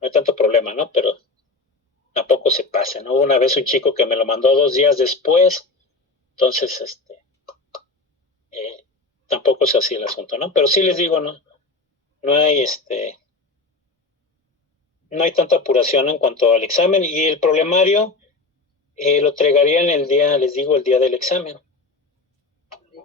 hay tanto problema, ¿no? Pero tampoco se pase, ¿no? Una vez un chico que me lo mandó 2 días después, entonces, tampoco es así el asunto, ¿no? Pero sí les digo, no hay, no hay tanta apuración en cuanto al examen y el problemario, Lo entregarían el día, les digo, el día del examen.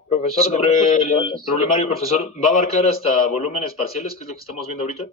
Profesor, Sobre el problemario, profesor, ¿va a abarcar hasta volúmenes parciales, que es lo que estamos viendo ahorita?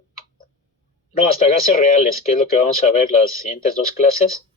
No, hasta gases reales, que es lo que vamos a ver las siguientes 2 clases.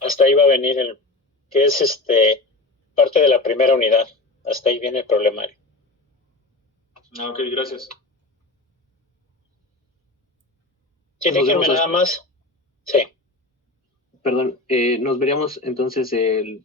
Hasta ahí va a venir que es parte de la primera unidad. Hasta ahí viene el problemario. Ah, ok, gracias. Sí, déjenme nada más. Sí. Perdón, nos veríamos entonces el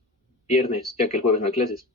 viernes, ya que el jueves no hay clases.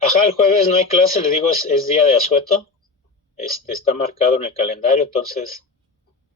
Ajá, el jueves no hay clase, le digo, es día de asueto. Está marcado en el calendario, entonces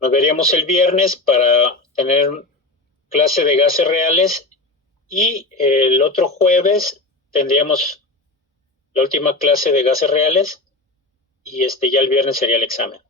nos veríamos el viernes para tener clase de gases reales y el otro jueves tendríamos la última clase de gases reales y ya el viernes sería el examen.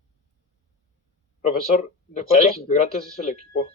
Profesor, ¿de cuántos integrantes es el equipo?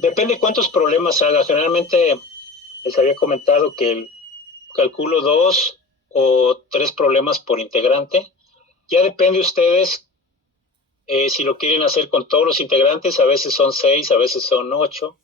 Depende cuántos problemas haga. Generalmente les había comentado que calculo 2 o 3 problemas por integrante. Ya depende de ustedes si lo quieren hacer con todos los integrantes. A veces son 6, a veces son 8.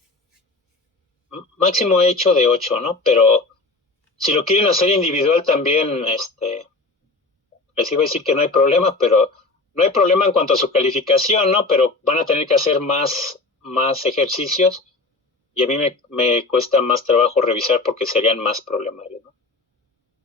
Máximo hecho de 8, ¿no? Pero si lo quieren hacer individual también, les iba a decir que no hay problema, pero no hay problema en cuanto a su calificación, ¿no? Pero van a tener que hacer más ejercicios y a mí me cuesta más trabajo revisar porque serían más problemarios, ¿no?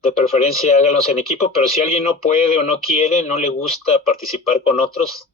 De preferencia háganlos en equipo, pero si alguien no puede o no quiere, no le gusta participar con otros,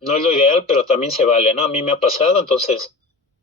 no es lo ideal, pero también se vale, ¿no? A mí me ha pasado, entonces,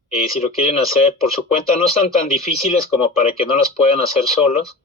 si lo quieren hacer por su cuenta, no están tan difíciles como para que no las puedan hacer solos,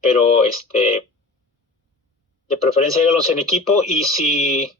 pero de preferencia háganlos en equipo y si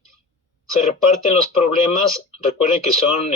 se reparten los problemas, recuerden que son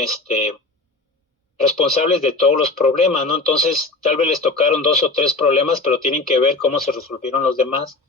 responsables de todos los problemas, ¿no? Entonces, tal vez les tocaron 2 o 3 problemas, pero tienen que ver cómo se resolvieron los demás,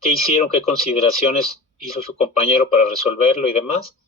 qué hicieron, qué consideraciones hizo su compañero para resolverlo y demás.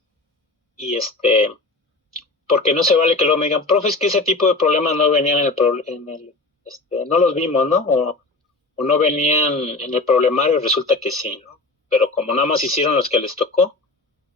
Y porque no se vale que luego me digan, profe, es que ese tipo de problemas no venían no los vimos, ¿no? O no venían en el problemario, resulta que sí, ¿no? Pero como nada más hicieron los que les tocó,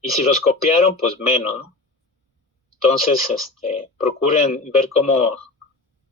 y si los copiaron, pues menos, ¿no? Entonces, procuren ver cómo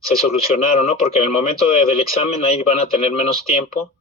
se solucionaron, ¿no? Porque en el momento del examen ahí van a tener menos tiempo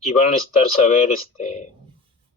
y van a necesitar saber,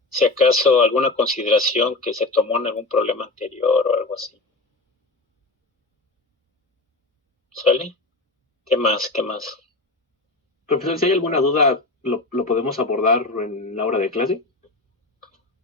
si acaso alguna consideración que se tomó en algún problema anterior o algo así. ¿Sale? ¿Qué más? Profesor, si hay alguna duda, ¿lo podemos abordar en la hora de clase?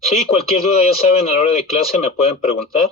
Sí, cualquier duda, ya saben, a la hora de clase me pueden preguntar.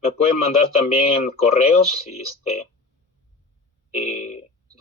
Me pueden mandar también correos y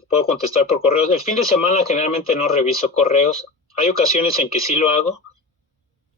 puedo contestar por correos. El fin de semana generalmente no reviso correos. Hay ocasiones en que sí lo hago,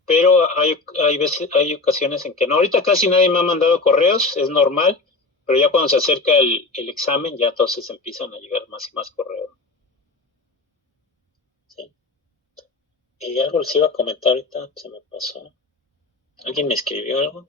pero hay ocasiones en que no. Ahorita casi nadie me ha mandado correos, es normal, pero ya cuando se acerca el examen, ya entonces empiezan a llegar más y más correos. ¿Sí? Y algo les iba a comentar ahorita, se me pasó. ¿Alguien me escribió algo?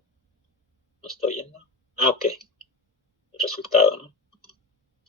No estoy yendo. Ah, ok. El resultado, ¿no?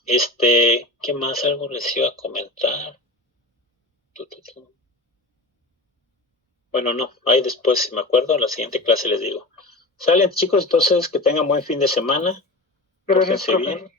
¿Qué más? Algo les iba a comentar. Bueno, no, ahí después, si me acuerdo, en la siguiente clase les digo. Salen, chicos, entonces que tengan buen fin de semana. Gracias, Pórtense profe. bien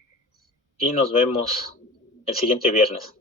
y nos vemos el siguiente viernes.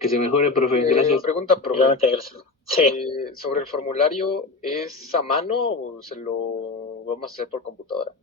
Que se mejore, profe. Gracias. Pregunta, profe. Realmente gracias. Sí. Sobre el formulario, ¿es a mano o se lo vamos a hacer por computadora?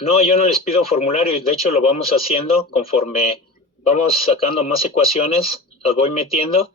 No, yo no les pido un formulario, de hecho lo vamos haciendo conforme vamos sacando más ecuaciones, las voy metiendo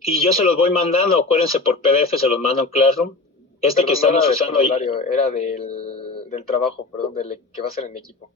y yo se los voy mandando, acuérdense por PDF, se los mando en Classroom. Perdón, Que estamos no era usando ahí. Era del trabajo, perdón, que va a ser en equipo.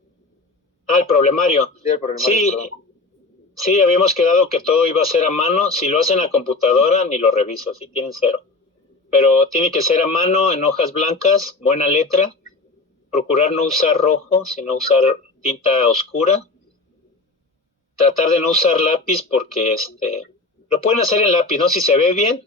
Ah, el problemario. Sí, el problemario, perdón. Sí, habíamos quedado que todo iba a ser a mano. Si lo hacen a computadora, ni lo reviso, sí tienen 0. Pero tiene que ser a mano, en hojas blancas, buena letra. Procurar no usar rojo, sino usar tinta oscura. Tratar de no usar lápiz porque lo pueden hacer en lápiz, ¿no? Si se ve bien,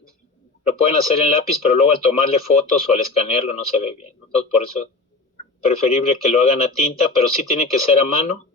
lo pueden hacer en lápiz, pero luego al tomarle fotos o al escanearlo no se ve bien. Entonces, por eso es preferible que lo hagan a tinta, pero sí tiene que ser a mano,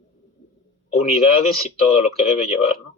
unidades y todo lo que debe llevar, ¿no?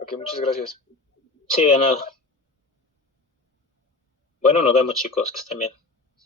Ok, muchas gracias. Sí, de nada. Bueno, nos vemos, chicos, que estén bien.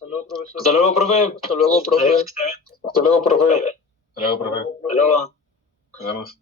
Hasta luego, profesor. Hasta luego, profe. Hasta luego, profe. Adiós, que esté bien. Hasta luego, profe. Bye, bye. Hasta luego, profe. Hasta luego. Quedamos.